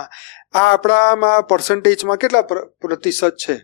આ આપણામાં પર્સન્ટેજમાં કેટલા પ્રતિશત છે.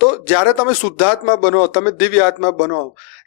તો જ્યારે તમે શુદ્ધાત્મા બનો, તમે દિવ્ય આત્મા બનો,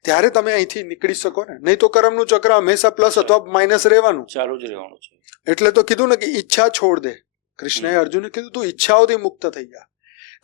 ત્યારે તમે અહીંથી નીકળી શકો ને. નહીં તો કર્મનું ચક્ર હંમેશા પ્લસ અથવા માઇનસ રહેવાનું, ચાલુ જ રહેવાનું છે. એટલે તો કીધું ને કે ઈચ્છા છોડ દે. કૃષ્ણએ અર્જુનને કીધું તું ઈચ્છાઓથી મુક્ત થઈ જા,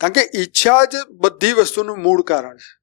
કારણ કે ઈચ્છા જ બધી વસ્તુનું મૂળ કારણ છે.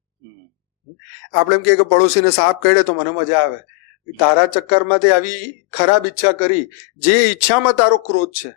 આપણે એમ કે પડોશીને સાપ કરડે તો મને મજા આવે, તારા ચક્કરમાં તે આવી ખરાબ ઈચ્છા કરી, જે ઈચ્છામાં તારો ક્રોધ છે,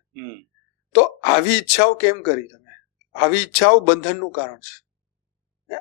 તો આવી ઈચ્છાઓ કેમ કરી તમે? આવી ઈચ્છાઓ બંધનનું કારણ છે.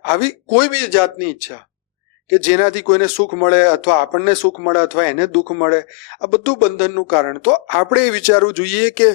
આવી કોઈ બી જાતની ઈચ્છા કે જેનાથી કોઈને સુખ મળે અથવા આપણને સુખ મળે અથવા એને દુઃખ મળે, આ બધું બંધનનું કારણ. તો આપણે એ વિચારવું જોઈએ કે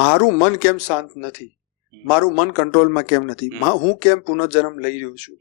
મારું મન કેમ શાંત નથી, મારું મન કંટ્રોલમાં કેમ નથી, હું કેમ પુનર્જન્મ લઈ રહ્યો છું,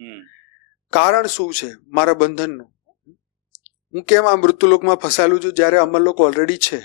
કારણ શું છે મારા બંધનનું, હું કેમ આ મૃત્યુલોકમાં ફસાયેલું છું જ્યારે અમરલોક ઓલરેડી છે,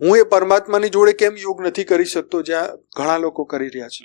હું એ પરમાત્માની જોડે કેમ યોગ નથી કરી શકતો જ્યાં ઘણા લોકો કરી રહ્યા છે.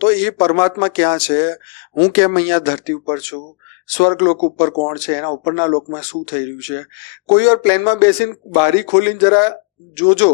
તો એ પરમાત્મા ક્યાં છે, હું કેમ અહીંયા ધરતી ઉપર છું, સ્વર્ગલોક ઉપર કોણ છે, એના ઉપરના લોકમાં શું થઈ રહ્યું છે. કોઈ વાર પ્લેનમાં બેસીને બારી ખોલીને જરા જોજો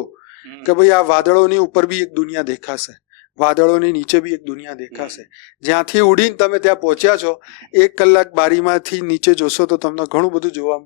કે ભાઈ આ વાદળોની ઉપર બી એક દુનિયા દેખાશે, વાદળોની નીચે બી એક દુનિયા દેખાશે. જ્યાંથી ઉડીને તમે ત્યાં પહોંચ્યા છો, 1 કલાક બારીમાંથી નીચે જોશો તો તમને ઘણું બધું જોવા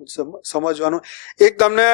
સમજવાનું. એક તમને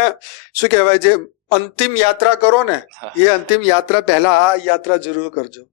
શું કહેવાય, જે અંતિમ યાત્રા કરો ને, એ અંતિમ યાત્રા પહેલા આ યાત્રા જરૂર કરજો.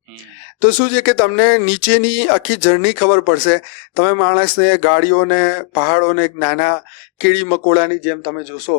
તો શું છે કે તમને નીચેની આખી જર્ની ખબર પડશે. તમે માણસને, ગાડીઓને, પહાડોને એક નાના કીડી મકોડાની જેમ તમે જોશો,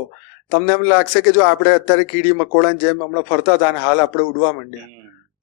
તમને એમ લાગશે કે જો આપણે અત્યારે કીડી મકોડાની જેમ હમણાં ફરતા હતા અને હાલ આપણે ઉડવા માંડ્યા.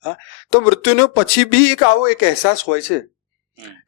હા, તો મૃત્યુનો પછી બી એક આવો એક અહેસાસ હોય છે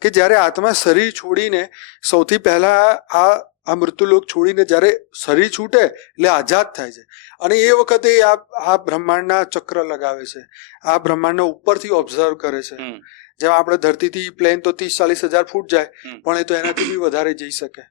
કે જ્યારે આત્મા શરીર છોડીને સૌથી પહેલા આ મૃત્યુલોક છોડીને જ્યારે શરીર છૂટે એટલે આઝાદ થાય છે, અને એ વખતે આ બ્રહ્માંડના ચક્ર લગાવે છે, આ બ્રહ્માંડને ઉપરથી ઓબ્ઝર્વ કરે છે. જેમ આપણે ધરતીથી પ્લેન તો 30-40 હજાર ફૂટ જાય, પણ એ તો એનાથી બી વધારે જઈ શકે,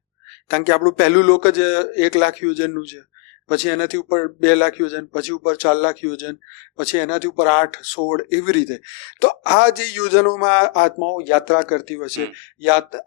કારણ કે આપણું પહેલું લોક જ 1 લાખ યોજનનું છે, પછી એનાથી ઉપર 2 લાખ યોજન, પછી ઉપર 4 લાખ યોજન, પછી એનાથી ઉપર 8, 16 એવી રીતે. તો આ જે યોજનોમાં આત્માઓ યાત્રા કરતી હોય છે,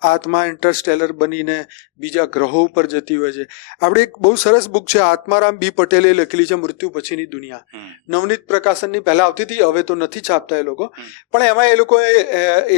આત્મા ઇન્ટરસ્ટેલર બનીને બીજા ગ્રહો ઉપર જતી હોય છે. આપણે એક બહુ સરસ બુક છે, આત્મારામ બી પટેલે લખેલી છે, મૃત્યુ પછીની દુનિયા. નવનીત પ્રકાશનની પહેલા આવતી હતી, હવે તો નથી છાપતા એ લોકો, પણ એમાં એ લોકોએ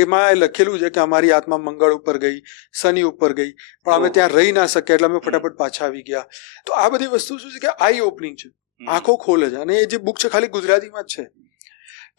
એમાં લખેલું છે કે અમારી આત્મા મંગળ ઉપર ગઈ, શનિ ઉપર ગઈ, પણ અમે ત્યાં રહી ના શક્યા એટલે અમે ફટાફટ પાછા આવી ગયા. તો આ બધી વસ્તુ શું છે કે આઈ ઓપનિંગ છે, આંખો ખોલે છે, અને એ જે બુક છે ખાલી ગુજરાતીમાં જ છે.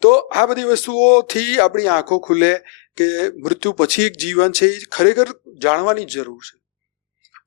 તો આ બધી વસ્તુઓથી આપણી આંખો ખુલે કે મૃત્યુ પછી એક જીવન છે, એ ખરેખર જાણવાની જરૂર છે.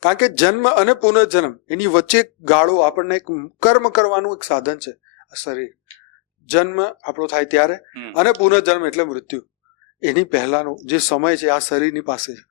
કારણ કે જન્મ અને પુનર્જન્મ એની વચ્ચે ગાળો આપણને એક કર્મ કરવાનું એક સાધન છે આ શરીર. જન્મ આપણો થાય ત્યારે અને પુનર્જન્મ એટલે મૃત્યુ, એની પહેલાનો જે સમય છે આ શરીરની પાસે છે.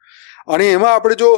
અને એમાં આપણે જો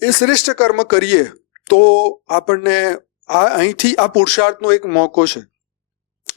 એ શ્રેષ્ઠ કર્મ કરીએ તો આપણને અહીંથી આ પુરુષાર્થનો એક મોકો છે.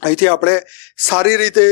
અહીંથી આપણે સારી રીતે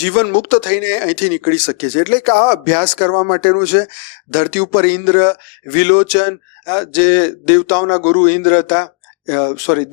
જીવન મુક્ત થઈને અહીંથી નીકળી શકીએ છીએ. એટલે કે આ અભ્યાસ કરવા માટેનું છે. ધરતી ઉપર ઇન્દ્ર, વિલોચન, જે દેવતાઓના ગુરુ ઇન્દ્ર હતા,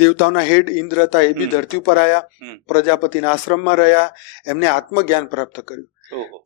દેવતાઓના હેડ ઇન્દ્ર હતા, એ બી ધરતી ઉપર આવ્યા, પ્રજાપતિના આશ્રમમાં રહ્યા, એમને આત્મજ્ઞાન પ્રાપ્ત કર્યું.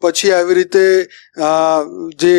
પછી આવી રીતે જે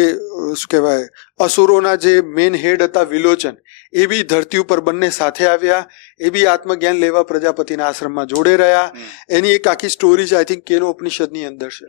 શું કહેવાય અસુરોના જે મેન હેડ હતા વિલોચન, એ બી ધરતી ઉપર બંને સાથે આવ્યા, એ બી આત્મજ્ઞાન લેવા પ્રજાપતિના આશ્રમમાં જોડે રહ્યા. એની એક આખી સ્ટોરી છે, આઈ થિંક કેનો ઉપનિષદની અંદર છે.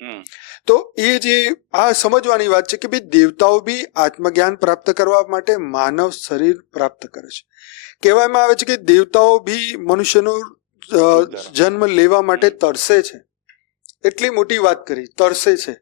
તો એ જે આ સમજવાની વાત છે કે ભાઈ દેવતાઓ બી આત્મજ્ઞાન પ્રાપ્ત કરવા માટે માનવ શરીર પ્રાપ્ત કરે છે. કહેવામાં આવે છે કે દેવતાઓ બી મનુષ્યનો જન્મ લેવા માટે તરસે છે. એટલી મોટી વાત કરી, તરસે છે.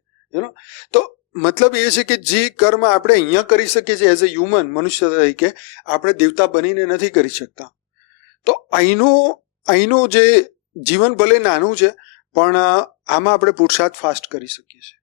તો મતલબ એ છે કે જે કર્મ આપણે અહીંયા કરી શકીએ છીએ એઝ અ હ્યુમન, મનુષ્ય તરીકે, આપણે દેવતા બનીને નથી કરી શકતા. તો અહીંનું જે જીવન ભલે નાનું છે, પણ આમાં આપણે પુરુષાર્થ ફાસ્ટ કરી શકીએ છીએ.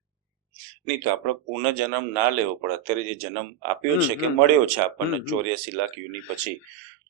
નહીં તો આપણે પુનઃજન્મ ના લેવો પડે. અત્યારે જે જન્મ આપ્યો છે કે મળ્યો છે આપણને 84 લાખ યુની પછી,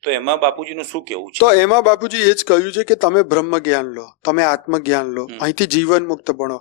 તો એમાં બાપુજીનું શું કેવું છે? તો એમાં બાપુજી એ જ કહ્યું છે કે તમે બ્રહ્મ જ્ઞાન લો, તમે આત્મજ્ઞાન લો, અહીંથી જીવન મુક્ત બનો,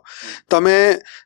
તમે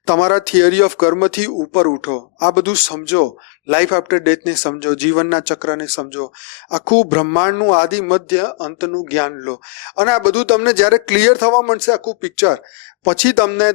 તમારા થિયરી ઓફ કર્મથી ઉપર ઉઠો, આ બધું સમજો, લાઈફ આફ્ટર ડેથને સમજો, જીવનના ચક્રને સમજો, આખું બ્રહ્માંડનું આદિ મધ્ય અંતનું જ્ઞાન લો. અને આ બધું તમને જ્યારે ક્લિયર થવા માંડશે આખું પિક્ચર, પછી તમને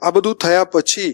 આ બધું થયા પછી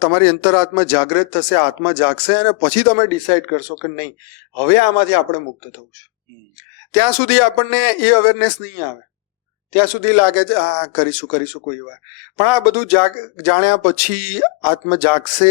તમારી અંતરાત્મા જાગૃત થશે, આત્મા જાગશે, અને પછી તમે ડિસાઈડ કરશો કે નહીં, હવે આમાંથી આપણે મુક્ત થવું છે. ત્યાં સુધી આપણને એ અવેરનેસ નહીં આવે, ત્યાં સુધી લાગે છે હા કરીશું કોઈ વાર, પણ આ બધું જાણ્યા પછી આત્મા જાગશે,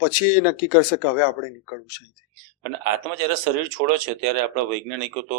પછી એ નક્કી કરશે કે હવે આપણે નીકળવું છે. અને આત્મા જયારે શરીર છોડે છે ત્યારે આપણા વૈજ્ઞાનિકો તો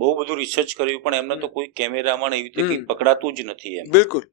બહુ બધું રિસર્ચ કર્યું, પણ એમને તો કોઈ કેમેરામાં એવી રીતે પકડાતું જ નથી. એમ બિલકુલ,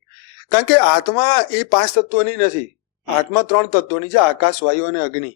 કારણ કે આત્મા એ 5 તત્વોની નથી, આત્મા 3 તત્વોની છે, આકાશ, વાયુ અને અગ્નિ.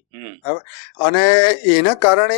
અને એના કારણે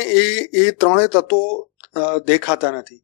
એ 3 તત્વો દેખાતા નથી.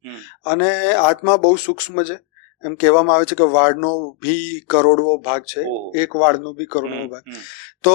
અને આત્મા બહુ સૂક્ષ્મ છે, એમ કહેવામાં આવે છે કે વાળનો બી કરોડવો ભાગ છે, ઓહો. એક વાળનો બી કરોડવો હમ, ભાગ. હમ, તો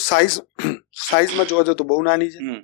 સાઈઝમાં જોવા જતો બહુ નાની છે, હમ,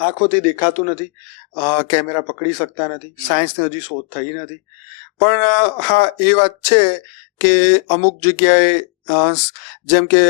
આંખોથી દેખાતું નથી, કેમેરા પકડી શકતા નથી, સાયન્સને હજી શોધ થઈ નથી. પણ હા એ વાત છે કે અમુક જગ્યાએ જેમ કે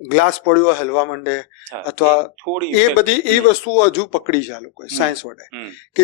ગ્લાસ પડ્યો હલવા માંડે હા, અથવા થોડી એ effect. બધી એ વસ્તુઓ હજુ પકડી છે આ લોકોએ સાયન્સ વડે, હમ, કે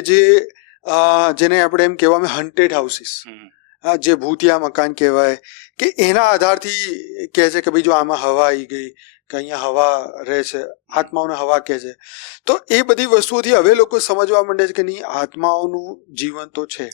જેને આપણે એમ કહેવામાં હન્ટેડ હાઉસીસ, હમ, જે ભૂતિયા મકાન કહેવાય, કે એના આધારથી કહે છે કે ભાઈ જો આમાં હવા આવી ગઈ, કે અહીંયા હવા રહે છે, આત્માઓને હવા કહે છે. તો એ બધી વસ્તુઓથી હવે લોકો સમજવા માંડે છે કે નહીં, આત્માઓનું જીવન તો છે,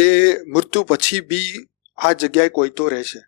એ મૃત્યુ પછી બી આ જગ્યાએ કોઈ તો રહેશે,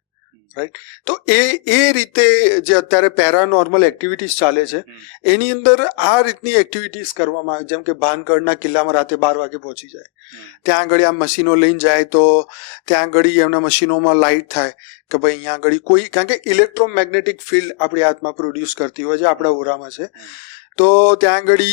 રાઈટ. તો એ રીતે જે અત્યારે પેરાનોર્મલ એક્ટિવિટીઝ ચાલે છે એની અંદર આ રીતની એક્ટિવિટીઝ કરવામાં આવે, જેમ કે ભાનગઢના કિલ્લામાં રાતે 12 વાગે પહોંચી જાય, ત્યાં આગળ આ મશીનો લઈને જાય તો ત્યાં આગળ એમના મશીનોમાં લાઇટ થાય કે ભાઈ અહીંયા આગળ કોઈ, કારણ કે ઇલેક્ટ્રોમેગ્નેટિક ફિલ્ડ આપણી આત્મા પ્રોડ્યુસ કરતી હોય છે, આપણા ઓરામાં છે. તો ત્યાં આગળ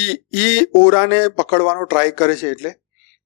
એ ઓરાને પકડવાનો ટ્રાય કરે છે, એટલે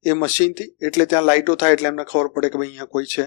એ મશીનથી, એટલે ત્યાં લાઇટો થાય એટલે એમને ખબર પડે કે ભાઈ અહીંયા કોઈ છે.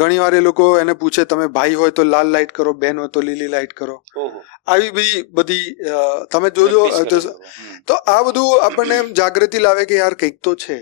ઘણી વાર એ લોકો એને પૂછે તમે ભાઈ હોય તો લાલ લાઇટ કરો, બેન હોય તો લીલી લાઇટ કરો, આવી બધી તમે જોજો. તો આ બધું આપણને એમ જાગૃતિ લાવે કે યાર કંઈક તો છે.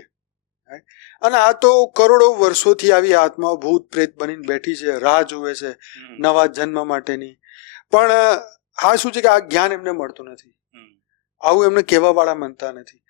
અને આ તો કરોડો વર્ષોથી આવી આત્માઓ ભૂત પ્રેત બનીને બેઠી છે, રાહ જુએ છે નવા જન્મ માટેની. પણ આ શું છે કે આ જ્ઞાન એમને મળતું નથી, આવું એમને કહેવા વાળા માનતા નથી.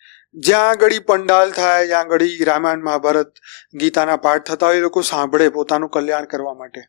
જ્યાં આગળ પંડાલ થાય, જ્યાં આગળ રામાયણ મહાભારત ગીતાના પાઠ થતા હોય, એ લોકો સાંભળે પોતાનું કલ્યાણ કરવા માટે,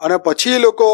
અને પછી એ લોકો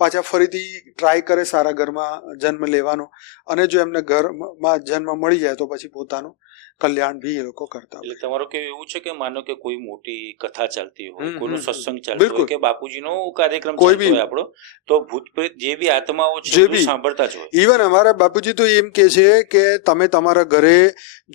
પાછા ફરીથી ટ્રાય કરે સારા ઘરમાં જન્મ લેવાનો, અને જો એમને ઘરમાં જન્મ મળી જાય તો પછી પોતાનું કલ્યાણ બી એ લોકો કરતા હોય. એટલે તમારું કેવું એવું છે કે માનો કે કોઈ મોટી કથા ચાલતી હોય, કોઈનો સત્સંગ ચાલતો હોય, કે બાપુજીનો કાર્યક્રમ ચાલતો હોય આપણો, તો ભૂત પ્રેત જે બી આત્માઓ છે એ સાંભળતા જ હોય. ઇવન અમારા બાપુજી તો એમ કે છે કે તમે તમારા ઘરે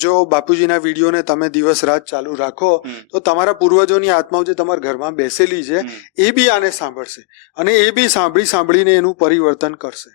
જો બાપુજીના વિડીયોને તમે દિવસ રાત ચાલુ રાખો તો તમારા પૂર્વજોની આત્માઓ જે તમારા ઘરમાં બેસેલી છે એ બી આને સાંભળશે, અને એ બી સાંભળીને એનું પરિવર્તન કરશે.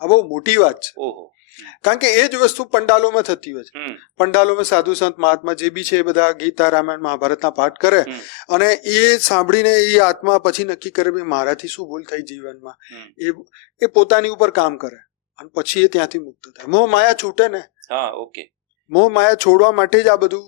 આ બહુ મોટી વાત છે. ઓહો. કારણ કે એ જ વસ્તુ પંડાલોમાં થતી હોય છે. પંડાલોમાં સાધુ સંત મહાત્મા જે બી છે એ બધા ગીતા રામાયણ મહાભારતના પાઠ કરે, અને એ સાંભળીને એ આત્મા પછી નક્કી કરે ભાઈ મારાથી શું ભૂલ થઈ જીવનમાં, એ પોતાની ઉપર કામ કરે અને પછી એ ત્યાંથી મુક્ત થાય. મોહ માયા છૂટે ને. હા, ઓકે. મોહ માયા છોડવા માટે જ આ બધું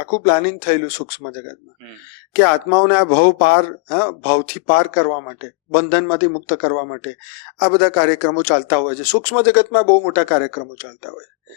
આખું પ્લાનિંગ થયેલું સૂક્ષ્મ જગતમાં, કે આત્માઓને આ ભાવથી પાર કરવા માટે, બંધનમાંથી મુક્ત કરવા માટે આ બધા કાર્યક્રમો ચાલતા હોય છે. સૂક્ષ્મ જગતમાં બહુ મોટા કાર્યક્રમો ચાલતા હોય છે.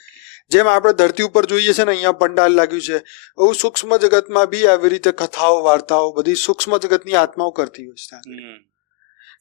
જેમ આપણે ધરતી ઉપર જોઈએ છે ને અહીંયા પંડાલ લાગ્યું છે, એવું સૂક્ષ્મ જગતમાં બી આવી રીતે કથાઓ વાર્તાઓ બધી સૂક્ષ્મ જગતની આત્માઓ કરતી હોય છે.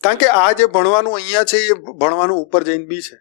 કારણ કે આ જે ભણવાનું અહીંયા છે એ ભણવાનું ઉપર જઈને બી છે.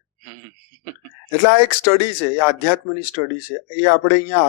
એટલે આ એક સ્ટડી છે, એ આધ્યાત્મની સ્ટડી છે. એ આપણે અહીંયા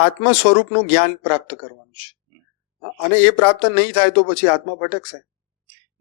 આત્મ સ્વરૂપનું જ્ઞાન પ્રાપ્ત કરવાનું છે, અને એ પ્રાપ્ત નહીં થાય તો પછી આત્મા ભટકશે.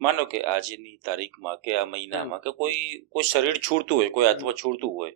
માનો કે આજની તારીખમાં કે આ મહિનામાં કે કોઈ શરીર છોડતું હોય, કોઈ આત્મા છોડતું હોય,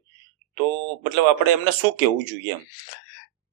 તો મતલબ આપણે એમને શું કહેવું જોઈએ? એમ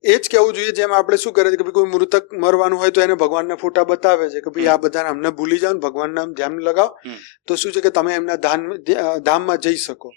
એ જ કહેવું જોઈએ જેમ આપણે શું કરે છે કે કોઈ મૃતક મરવાનું હોય તો એને ભગવાનના ફોટા બતાવે છે કે ભાઈ આ બધાને અમને ભૂલી જાઓ ને ભગવાનના ધ્યાન લગાવો, તો શું છે કે તમે એમના ધામમાં જઈ શકો.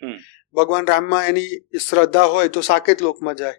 ભગવાન રામમાં એની શ્રદ્ધા હોય તો સાકેત લોકમાં જાય,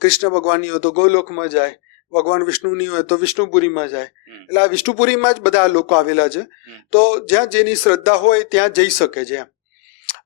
કૃષ્ણ ભગવાનની હોય તો ગોલોકમાં જાય, ભગવાન વિષ્ણુની હોય તો વિષ્ણુપુરીમાં જાય. એટલે આ વિષ્ણુપુરીમાં જ બધા લોકો આવેલા છે. તો જ્યાં જેની શ્રદ્ધા હોય ત્યાં જઈ શકે છે.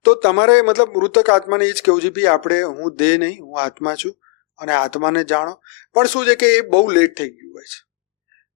તો તમારે મતલબ મૃતક આત્માને એ જ કહેવું છે ભાઈ આપણે, હું દેહ નહીં, હું આત્મા છું, અને આત્માને જાણો. પણ શું છે કે એ બહુ લેટ થઈ ગયું હોય છે,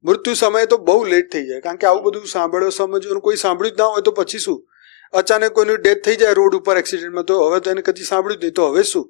મૃત્યુ સમયે તો બહુ લેટ થઈ જાય. કારણ કે આવું બધું સાંભળ્યો સમજ્યું કોઈ સાંભળ્યું જ ના હોય તો પછી શું, અચાનક કોઈનું ડેથ થઈ જાય રોડ ઉપર એક્સિડન્ટમાં, તો હવે તો એને કદી સાંભળ્યું જ નહીં, તો હવે શું?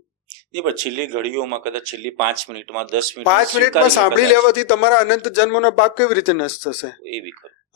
છેલ્લી ઘડીઓમાં કદાચ છેલ્લી 5 મિનિટમાં 10 મિનિટમાં સાંભળી લેવાથી તમારા અનંત જન્મના પાપ કેવી રીતે નષ્ટ થશે?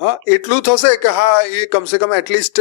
હા, એટલું થશે કે હા એ કમસે કમ એટલીસ્ટ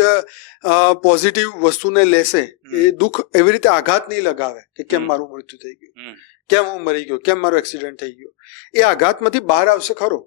પોઝિટિવ વસ્તુને લેશે, એ દુઃખ એવી રીતે આઘાત નહીં લગાવે કે કેમ મારું મૃત્યુ થઈ ગયું, કેમ હું મરી ગયો, કેમ મારો એક્સિડન્ટ થઈ ગયો. એ આઘાતમાંથી બહાર આવશે ખરો.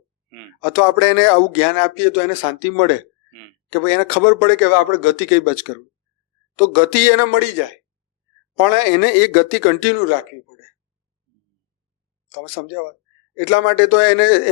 અથવા આપણે એને આવું જ્ઞાન આપીએ તો એને શાંતિ મળે કે ભાઈ એને ખબર પડે કે હવે આપણે ગતિ કઈ બચ કરવું. તો ગતિ એને મળી જાય, પણ એને એ ગતિ કન્ટિન્યુ રાખવી પડે. તમે સમજ્યા વાત? એટલા માટે તો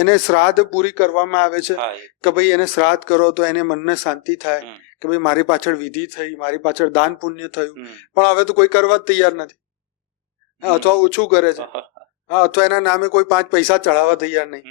એને શ્રાદ્ધ પૂરી કરવામાં આવે છે કે ભાઈ એને શ્રાદ્ધ કરો તો એને મનને શાંતિ થાય કે ભાઈ મારી પાછળ વિધિ થઈ, મારી પાછળ દાન પુણ્ય થયું. પણ હવે તો કોઈ કરવા જ તૈયાર નથી, અથવા ઓછું કરે છે, અથવા એના નામે કોઈ 5 પૈસા ચડાવવા તૈયાર નહીં.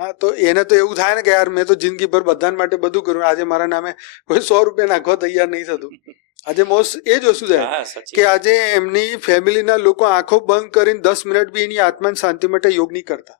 હા, તો એને તો એવું થાય ને કે યાર મેં તો જિંદગીભર બધા માટે બધું કર્યું, આજે મારા નામે કોઈ 100 રૂપિયા નાખવા તૈયાર નહીં થતું. આજે મોસ્ટ એ જ વસ્તુ થાય હા, સાચી કે આજે એમની ફેમિલીના લોકો આંખો બંધ કરીને 10 મિનિટ બી એની આત્માની શાંતિ માટે યોગ નહીં કરતા.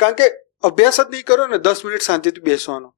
કારણ કે અભ્યાસ જ નહીં કરો ને 10 મિનિટ શાંતિથી બેસવાનો.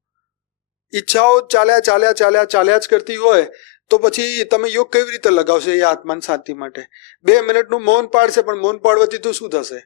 ઈચ્છાઓ ચાલ્યા જ કરતી હોય તો પછી તમે યોગ કેવી રીતે લગાવશો એ આત્માની શાંતિ માટે? 2 મિનિટનું મૌન પાડશે, પણ મૌન પાડવાથી તો શું થશે?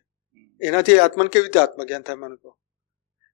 એનાથી આત્માને કેવી રીતે આત્મજ્ઞાન થાય? મને કહો.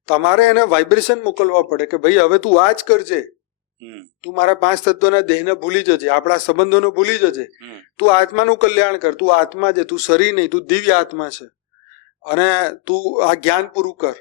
તમારે એને વાઇબ્રેશન મોકલવા પડે કે ભાઈ હવે તું આ જ કરજે, તું મારા 5 તત્વોના દેહને ભૂલી જજે, આપણા સંબંધોને ભૂલી જજે, તું આત્માનું કલ્યાણ કર, તું આત્મા છે, તું શરીર નહીં, તું દિવ્ય આત્મા છે, અને તું આ જ્ઞાન પૂરું કર.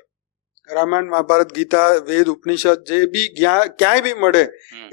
રામાયણ, મહાભારત, ગીતા, વેદ, ઉપનિષદ જે બી જ્ઞાન ક્યાંય બી મળે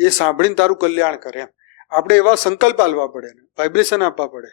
એ સાંભળીને તારું કલ્યાણ કરે. એમ આપણે એવા સંકલ્પ આલવા પડે, વાઇબ્રેશન આપવા પડે,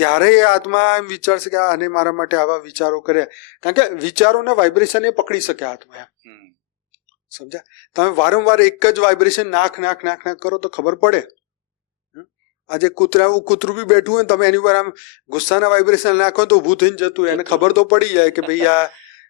ત્યારે એ આત્મા એમ વિચારશે કે આને મારા માટે આવા વિચારો કર્યા. કારણ કે વિચારોના વાઇબ્રેશન એ પકડી શકે આત્મા. એમ સમજ્યા? તમે વારંવાર એક જ વાઇબ્રેશન નાખ કરો તો ખબર પડે. આજે કૂતરું બી બેઠું હોય, તમે એની ઉપર આમ ગુસ્સાના વાઇબ્રેશન નાખો તો ઊભું થઈને જતું, એને ખબર તો પડી જાય કે ભાઈ આ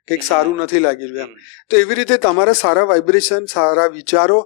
કંઈક સારું નથી લાગી રહ્યું. એમ તો એવી રીતે તમારા સારા વાઇબ્રેશન, સારા વિચારો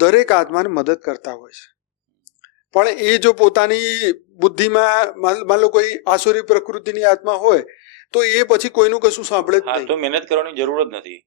દરેક આત્માને મદદ કરતા હોય છે. પણ એ જો પોતાની બુદ્ધિમાં માન લો કોઈ આસુરી પ્રકૃતિની આત્મા હોય તો એ પછી કોઈનું કશું સાંભળે જ નહીં, તો મહેનત કરવાની જરૂર જ નથી.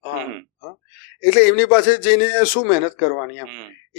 એટલે એમની પાસે જઈને શું મહેનત કરવાની? એમ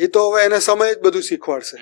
એ તો હવે એને સમય જ બધું શીખવાડશે.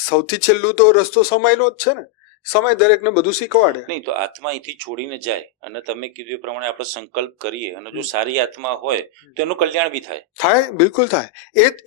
સૌથી છેલ્લું તો રસ્તો સમયનો જ છે ને. સમય દરેકને બધું શીખવાડે. નહીં તો આત્મા અહીંથી છોડીને જાય અને તમે કીધું એ પ્રમાણે આપણે સંકલ્પ કરીએ અને જો સારી આત્મા હોય તો એનું કલ્યાણ બી થાય. બિલકુલ થાય.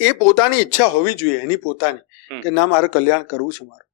એ પોતાની ઈચ્છા હોવી જોઈએ, એની પોતાની, કે ના મારે કલ્યાણ કરવું છે મારું,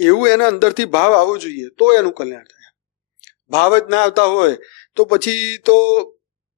એવું એના અંદરથી ભાવ આવવો જોઈએ તો એનું કલ્યાણ થાય. ભાવ જ ના આવતા હોય તો પછી તો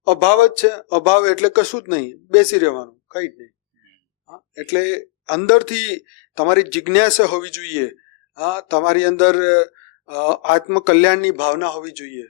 અભાવ જ છે. અભાવ એટલે કશું જ નહીં, બેસી રહેવાનું, કઈ જ નહીં. એટલે અંદરથી તમારી જિજ્ઞાસા હોવી જોઈએ. તમારી અંદર આત્મકલ્યાણની ભાવના હોવી જોઈએ.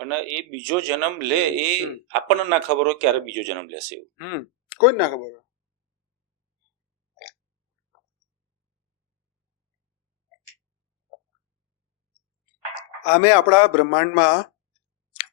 અને એ બીજો જન્મ લે એ આપણને ના ખબર હોય ક્યારે બીજો જન્મ લેશે એવું. કોઈ ના ખબર હોય. આમે આપણા બ્રહ્માંડમાં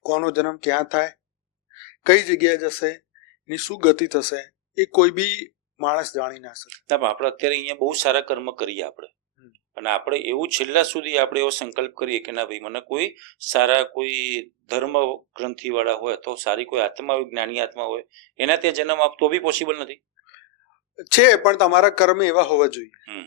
કોનો જન્મ ક્યાં થાય, કઈ જગ્યાએ જશે, એની શું ગતિ થશે, એ કોઈ બી માણસ જાણી ના શકે. આપણે અત્યારે અહીંયા બહુ સારા કર્મ કરીએ આપણે, અને આપણે એવું છેલ્લા સુધી આપણે એવો સંકલ્પ કરીએ કે ના ભાઈ મને કોઈ સારા કોઈ ધર્મ ગ્રંથિ વાળા હોય તો સારી કોઈ આત્મા હોય, જ્ઞાની આત્મા હોય, એના ત્યાં જન્મ આપતો બી પોસિબલ નથી છે. પણ તમારા કર્મ એવા હોવા જોઈએ.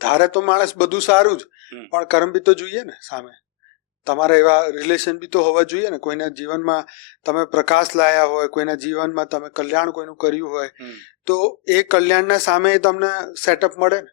ધારે તો માણસ બધું સારું જ, પણ કર્મ બી તો જોઈએ ને સામે. તમારા એવા રિલેશન બી તો હોવા જોઈએ ને. કોઈના જીવનમાં તમે પ્રકાશ લાયા હોય, કોઈના જીવનમાં તમે કલ્યાણ કોઈનું કર્યું હોય, તો એ કલ્યાણના સામે તમને સેટઅપ મળે ને.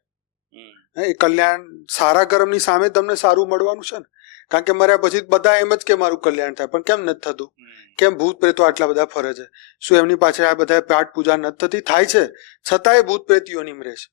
એ કલ્યાણ સારા કર્મની સામે તમને સારું મળવાનું છે ને. કારણ કે મર્યા પછી બધા એમ જ કે મારું કલ્યાણ થાય, પણ કેમ નથી થતું? કેમ ભૂત પ્રેતો આટલા બધા ફરે છે? શું એમની પાછળ આ બધા પાઠ પૂજા નથી થતી? થાય છે, છતાંય ભૂત પ્રેતીઓની રહે છે.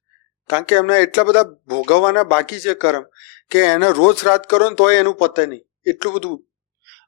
કારણ કે એમને એટલા બધા ભોગવવાના બાકી છે કર્મ કે એને રોજ શ્રાદ્ધ કરો ને તોય એનું પતે નહીં, એટલું બધું.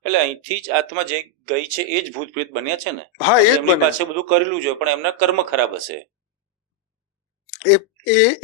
એટલે અહીંથી જ આત્મા જે ગઈ છે એ જ ભૂત પ્રેત બન્યા છે ને. હા, એ જ બને. પાસે બધું કરેલું છે પણ એમના કર્મ ખરાબ હશે.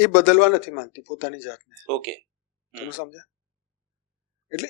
એ બદલવા નથી માંગતી પોતાની જાતને. ઓકે, તમે સમજ્યા? એટલે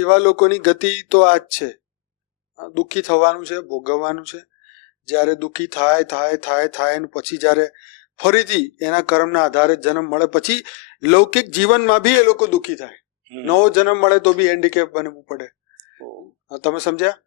એવા લોકોની ગતિ તો આ જ છે. દુઃખી થવાનું છે, ભોગવવાનું છે. જ્યારે દુઃખી થાય ને પછી જ્યારે ફરીથી એના કર્મના આધારે જન્મ મળે, પછી લૌકિક જીવનમાં બી એ લોકો દુઃખી થાય. નવો જન્મ મળે તો બી હેન્ડીકેપ બનવું પડે. તમે સમજ્યા?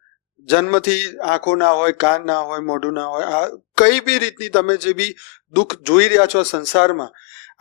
જન્મથી આંખો ના હોય, કાન ના હોય, મોઢું ના હોય, આ કઈ બી રીતની તમે જે બી દુઃખ જોઈ રહ્યા છો સંસારમાં,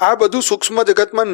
આ બધું સૂક્ષ્મ જગતમાં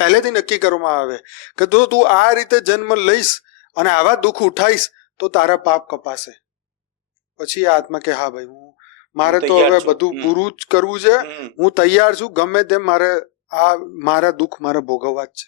પહેલેથી નક્કી કરવામાં આવે કે જો તું આ રીતે જન્મ લઈશ અને આવા દુઃખ ઉઠાઈશ તો તારા પાપ કપાશે. પછી આ આત્મા કે હા ભાઈ મારે તો હવે બધું પૂરું જ કરવું છે, હું તૈયાર છું, ગમે તેમ મારા દુઃખ મારે ભોગવવા જ છે.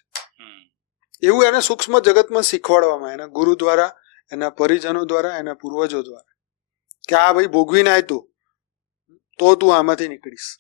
એવું એને સૂક્ષ્મ જગતમાં શીખવાડવામાં, એના ગુરુ દ્વારા, એના પરિજનો દ્વારા, એના પૂર્વજો દ્વારા, કે આ ભાઈ ભોગવીને આય તો તું આમાંથી નીકળીશ.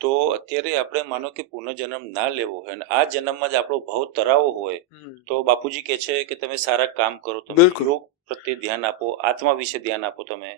તો અત્યારે આપણે માનો કે પુનઃજન્મ ના લેવો હોય અને આ જન્મમાં જ આપણો ભાવ તરાવો હોય તો બાપુજી કહે છે કે તમે સારા કામ કરો, તમે યોગ પ્રત્યે ધ્યાન આપો, આત્મા વિશે ધ્યાન આપો. તમે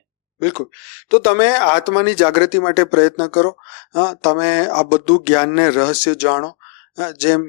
બિલકુલ. તો તમે આત્માની જાગૃતિ માટે પ્રયત્ન કરો. તમે આ બધું જ્ઞાનને રહસ્ય જાણો. જેમ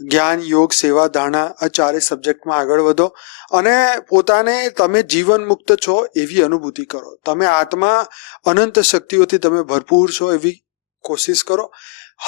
જ્ઞાન, યોગ, સેવા, ધારણા આ ચારે સબ્જેક્ટમાં આગળ વધો અને પોતાને તમે જીવન મુક્ત છો એવી અનુભૂતિ કરો. તમે આત્મા અનંત શક્તિઓથી તમે ભરપૂર છો એવી કોશિશ કરો.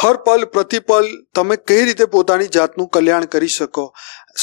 હર પલ પ્રતિપલ તમે કઈ રીતે પોતાની જાતનું કલ્યાણ કરી શકો.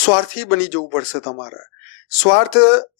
સ્વાર્થી બની જવું પડશે તમારે. સ્વાર્થ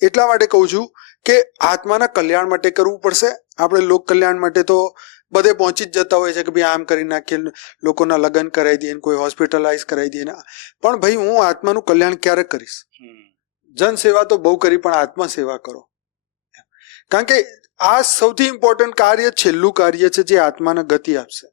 એટલા માટે કહું છું કે આત્માના કલ્યાણ માટે કરવું પડશે. આપણે લોક કલ્યાણ માટે તો બધે પહોંચી જ જતા હોય છે કે ભાઈ આમ કરી નાખીએ, લોકોના લગ્ન કરાવી દઈએ, કોઈ હોસ્પિટલાઇઝ કરાવી દઈએ. પણ ભાઈ હું આત્માનું કલ્યાણ ક્યારે કરીશ? જન સેવા તો બહુ કરી, પણ આત્મા સેવા કરો. કારણ કે આ સૌથી ઇમ્પોર્ટન્ટ કાર્ય, છેલ્લું કાર્ય છે જે આત્માને ગતિ આપશે.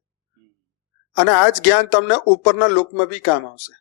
અને આ જ જ્ઞાન તમને ઉપરના લોકમાં બી કામ આવશે.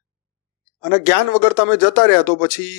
અને જ્ઞાન વગર તમે જતા રહ્યા તો પછી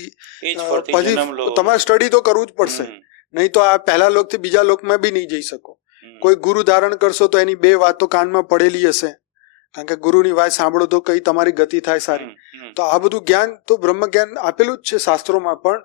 તમારે સ્ટડી તો કરવું જ પડશે. નહીં તો આ પહેલા લોકથી બીજા લોકમાં બી નહીં જઈ શકો. કોઈ ગુરુ ધારણ કરશો તો એની 2 વાતો કાનમાં પડેલી હશે, કારણ કે ગુરુની વાત સાંભળો તો કઈ તમારી ગતિ થાય સારી. તો આ બધું જ્ઞાન તો બ્રહ્મ જ્ઞાન આપેલું જ છે શાસ્ત્રોમાં, પણ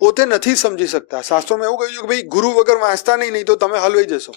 પોતે નથી સમજી શકતા. શાસ્ત્રોમાં એવું કહ્યું કે ભાઈ ગુરુ વગર વાંચતા નહીં તો તમે હલવાઈ જશો.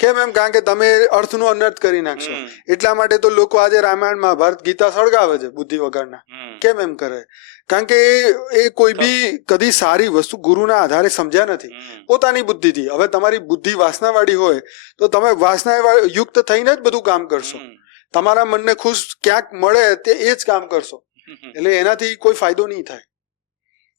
કેમ? એમ કારણ કે તમે અર્થનો અનર્થ કરી નાખશો. એટલા માટે તો લોકો આજે રામાયણ, મહાભારત, ગીતા સળગાવે છે બુદ્ધિ વગરના. કેમ એમ કરે? કારણ કે એ કોઈ બી કદી સારી વસ્તુ ગુરુના આધારે સમજ્યા નથી, પોતાની બુદ્ધિથી. હવે તમારી બુદ્ધિ વાસનાવાળી હોય તો તમે વાસના યુક્ત થઈને જ બધું કામ કરશો. તમારા મનને ખુશ ક્યાંક મળે તે એ જ કામ કરશો. એટલે એનાથી કોઈ ફાયદો નહીં થાય.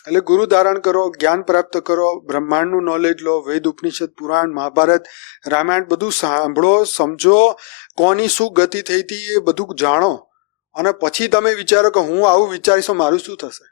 એટલે ગુરુ ધારણ કરો, જ્ઞાન પ્રાપ્ત કરો, બ્રહ્માંડનું નોલેજ લો, વેદ, ઉપનિષદ, પુરાણ, મહાભારત, રામાયણ બધું સાંભળો, સમજો, કોની શું ગતિ થઈ હતી એ બધું જાણો. અને પછી તમે વિચારો કે હું આવું વિચારીશ તો મારું શું થશે.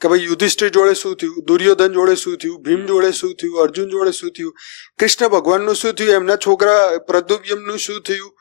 કે ભાઈ યુધિષ્ઠિર જોડે શું થયું, દુર્યોધન જોડે શું થયું, ભીમ જોડે શું થયું, અર્જુન જોડે શું થયું, કૃષ્ણ ભગવાનનું શું થયું, એમના છોકરા પ્રદ્યુમ્નનું શું થયું,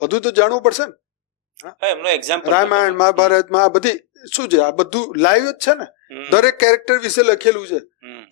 બધું તો જાણવું પડશે ને. રામાયણ, મહાભારતમાં આ બધી શું છે? આ બધું લાઈવ જ છે ને. દરેક કેરેક્ટર વિશે લખેલું છે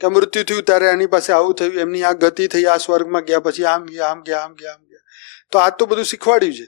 કે મૃત્યુ થયું ત્યારે એની પાસે આવું થયું, એમની આ ગતિ થઈ, આ સ્વર્ગમાં ગયા, પછી આમ ગયા, આમ ગયા, આમ ગયા, આમ ગયા. તો આ તો બધું શીખવાડ્યું છે.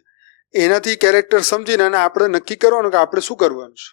એનાથી કેરેક્ટર સમજીને અને આપણે નક્કી કરવાનું કે આપણે શું કરવાનું છે.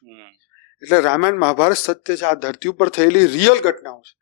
એટલે રામાયણ, મહાભારત સત્ય છે. આ ધરતી ઉપર થયેલી રિયલ ઘટનાઓ છે.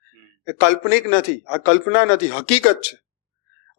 એ કાલ્પનિક નથી, આ કલ્પના નથી, હકીકત છે.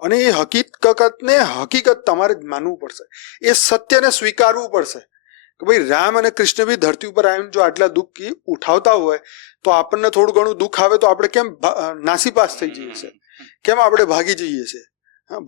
અને એ હકીકતને હકીકત તમારે માનવું પડશે. એ સત્યને સ્વીકારવું પડશે કે ભાઈ રામ અને કૃષ્ણ બી ધરતી ઉપર આવીને જો આટલા દુઃખ ઉઠાવતા હોય તો આપણને થોડું ઘણું દુઃખ આવે તો આપણે કેમ નાસીપાસ થઈ જઈએ છીએ? કેમ આપણે ભાગી જઈએ છીએ?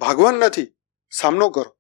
ભાગવાન નથી, સામનો કરો.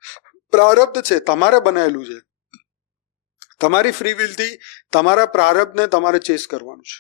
પ્રારબ્ધ છે, તમારે બનાવેલું છે. તમારી ફ્રી વિલથી તમારા પ્રારબ્ધને તમારે ચેસ કરવાનું છે.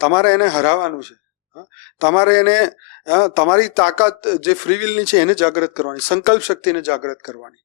તમારે એને હરાવવાનું છે. તમારે એને તમારી તાકાત જે ફ્રી વિલની છે એને જાગૃત કરવાની, સંકલ્પ શક્તિને જાગૃત કરવાની.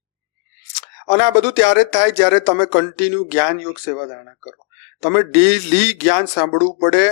અને આ બધું ત્યારે જ થાય જ્યારે તમે કન્ટિન્યુ જ્ઞાન, યોગ, સેવા, ધારણા કરો. તમે ડેલી જ્ઞાન સાંભળવું પડે,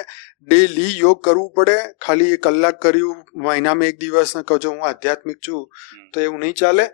ડેલી યોગ કરવું પડે. ખાલી 1 કલાક કર્યું, મહિનામાં 1 દિવસ ને કહો હું આધ્યાત્મિક છું તો એવું નહીં ચાલે.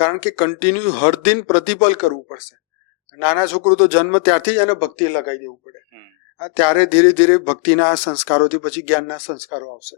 કારણ કે કન્ટિન્યુ હર દિન પ્રતિપલ કરવું પડશે. નાના છોકરું તો જન્મ ત્યારથી જ એને ભક્તિ લગાવી દેવું પડે. ત્યારે ધીરે ધીરે ભક્તિના સંસ્કારોથી પછી જ્ઞાનના સંસ્કારો આવશે.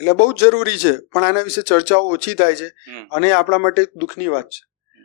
એટલે બહુ જ જરૂરી છે, પણ આના વિશે ચર્ચાઓ ઓછી થાય છે અને આપણા માટે દુઃખની વાત છે.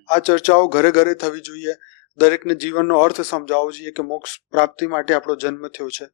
આ ચર્ચાઓ ઘરે ઘરે થવી જોઈએ. દરેકને જીવનનો અર્થ સમજાવવો જોઈએ કે મોક્ષ પ્રાપ્તિ માટે આપણો જન્મ થયો છે,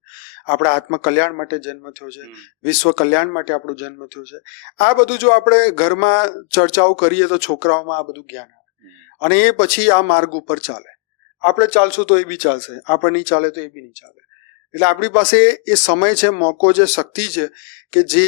આપણા આત્મ કલ્યાણ માટે જન્મ થયો છે, વિશ્વ કલ્યાણ માટે આપણો જન્મ થયો છે. આ બધું જો આપણે ઘરમાં ચર્ચાઓ કરીએ તો છોકરાઓમાં આ બધું જ્ઞાન આવે અને એ પછી આ માર્ગ ઉપર ચાલે. આપણે ચાલશું તો એ બી ચાલશે, આપણે નહીં ચાલે તો એ બી નહીં ચાલે. એટલે આપણી પાસે એ સમય છે, મોકો છે, શક્તિ છે કે જે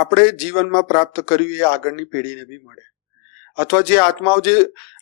આપણે જીવનમાં પ્રાપ્ત કર્યું એ આગળની પેઢીને બી મળે. અથવા જે આત્માઓ જે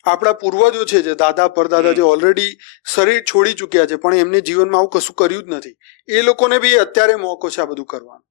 આપણા પૂર્વજો છે, જે દાદા પરદાદા જે ઓલરેડી શરીર છોડી ચૂક્યા છે પણ એમને જીવનમાં આવું કશું કર્યું જ નથી, એ લોકોને બી અત્યારે મોકો છે આ બધું કરવાનું.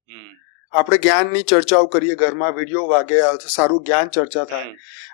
આપણે જ્ઞાનની ચર્ચાઓ કરીએ, ઘરમાં વિડીયો વાગે, સારું જ્ઞાન ચર્ચા થાય.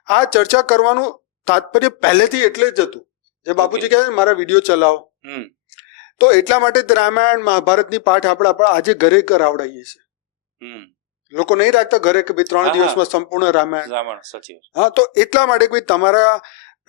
આ ચર્ચા કરવાનું તાત્પર્ય પહેલેથી એટલે જ હતું. જે બાપુજી કહે છે મારા વિડીયો ચલાવો, તો એટલા માટે જ રામાયણ, મહાભારતની પાઠ આપણે આજે ઘરે કરાવડાવીએ છીએ. લોકો નહીં રાખતા ઘરે કે ભાઈ 3 દિવસમાં સંપૂર્ણ રામાયણ. હા, તો એટલા માટે કોઈ તમારા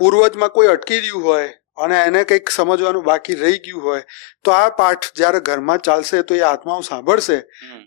પૂર્વજમાં કોઈ અટકી રહ્યું હોય અને એને કંઈક સમજવાનું બાકી રહી ગયું હોય તો આ પાઠ જ્યારે ઘરમાં ચાલશે તો એ આત્માઓ સાંભળશે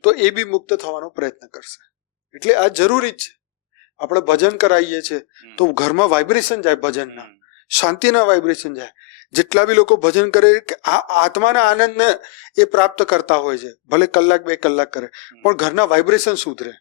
તો એ બી મુક્ત થવાનો પ્રયત્ન કરશે. એટલે આ જરૂરી જ છે. આપણે ભજન કરાવીએ છીએ તો ઘરમાં વાઇબ્રેશન જાય, ભજનના શાંતિના વાઇબ્રેશન જાય. જેટલા બી લોકો ભજન કરે આ આત્માના આનંદને એ પ્રાપ્ત કરતા હોય છે, ભલે 1-2 કલાક કરે પણ ઘરના વાઇબ્રેશન સુધરે.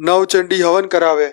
નવચંડી હવન કરાવે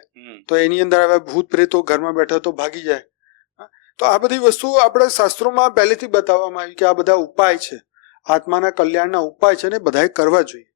તો એની અંદર હવે ભૂત પ્રેતો ઘરમાં બેઠા તો ભાગી જાય. તો આ બધી વસ્તુઓ આપણે શાસ્ત્રોમાં પહેલેથી બતાવવામાં આવી કે આ બધા ઉપાય છે, આત્માના કલ્યાણના ઉપાય છે ને બધાએ કરવા જોઈએ,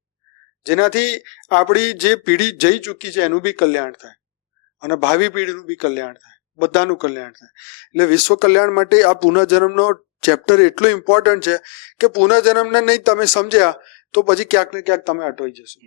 જેનાથી આપણી જે પેઢી જઈ ચૂકી છે એનું બી કલ્યાણ થાય અને ભાવિ પેઢીનું બી કલ્યાણ થાય, બધાનું કલ્યાણ થાય. એટલે વિશ્વ કલ્યાણ માટે આ પુનઃજન્મનો ચેપ્ટર એટલું ઇમ્પોર્ટન્ટ છે કે પુનઃજન્મને નહીં તમે સમજ્યા તો પછી ક્યાંક ને ક્યાંક તમે અટવાઈ જશો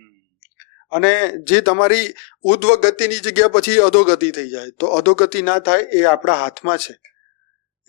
અને જે તમારી ઉધ્વ ગતિની જગ્યા પછી અધોગતિ થઈ જાય. તો અધોગતિ ના થાય એ આપણા હાથમાં છે.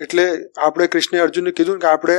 એટલે આપણે કૃષ્ણે અર્જુનને કીધું કે આપણે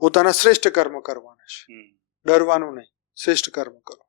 પોતાના શ્રેષ્ઠ કર્મ કરવાના છે, ડરવાનું નહીં, શ્રેષ્ઠ કર્મ કરો.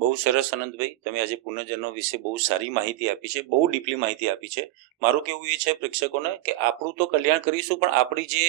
બહુ સરસ આનંદભાઈ, તમે આજે પુનર્જન્મ વિશે બહુ સારી માહિતી આપી છે, બહુ ડીપલી માહિતી આપી છે. મારું કેવું એ છે પ્રેક્ષકોને કે આપણું તો કલ્યાણ કરીશું, પણ આપણી જે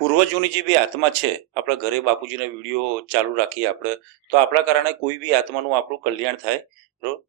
પૂર્વજોની જે બી આત્મા છે, આપણા ઘરે બાપુજીના વિડીયો ચાલુ રાખીએ આપણે, તો આપણા કારણે કોઈ બી આત્માનું આપણું કલ્યાણ થાય.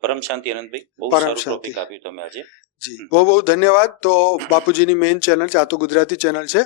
પરમ શાંતિ આનંદભાઈ, બહુ સારું ટોપિક આપ્યું તમે આજે. જી બહુ બહુ ધન્યવાદ. તો બાપુજીની મેઇન ચેનલ છે, આ તો ગુજરાતી ચેનલ છે.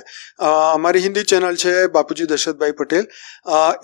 અમારી હિન્દી ચેનલ છે બાપુજી દશરથભાઈ પટેલ.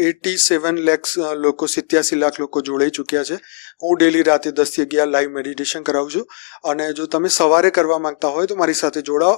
87 લાખ લોકો, 87 લાખ લોકો જોડાઈ ચૂક્યા છે. હું ડેલી રાતે 10 થી 11 લાઈવ મેડિટેશન કરાવું છું. અને જો તમે સવારે કરવા માંગતા હોય તો મારી સાથે જોડાઓ,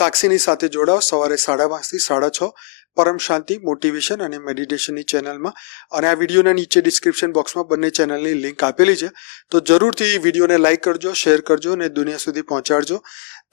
સાક્ષીની સાથે જોડાઓ સવારે 5:30 થી 6:30 પરમ શાંતિ મોટિવેશન અને મેડિટેશનની ચેનલમાં. અને આ વિડીયોના નીચે ડિસ્ક્રિપ્શન બોક્સમાં બંને ચેનલની લિંક આપેલી છે. તો જરૂરથી વિડીયોને લાઇક કરજો, શેર કરજો અને દુનિયા સુધી પહોંચાડજો,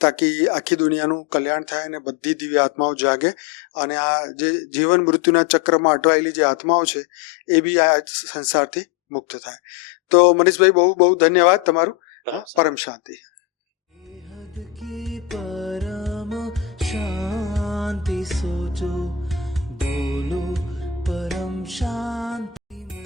તાકી આખી દુનિયાનું કલ્યાણ થાય અને બધી દિવ્ય આત્માઓ જાગે અને આ જે જીવન મૃત્યુના ચક્રમાં અટવાયેલી જે આત્માઓ છે એ બી આ સંસારથી મુક્ત થાય. તો મનીષભાઈ બહુ બહુ ધન્યવાદ તમારું. પરમ શાંતિ.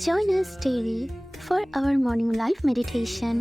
Join us daily for our morning live meditation,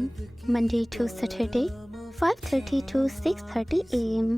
Monday to Saturday, 5:30 to 6:30 a.m.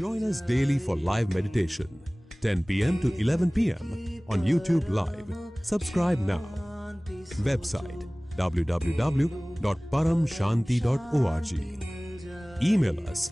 Join us daily for live meditation, 10 p.m. to 11 p.m. on YouTube Live. Subscribe now. Website www.paramshanti.org. Email us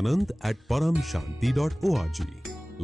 anand@paramshanti.org.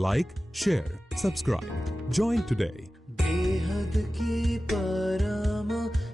Like, share, subscribe. Join today. बेहद की परम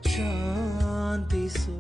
शांति सो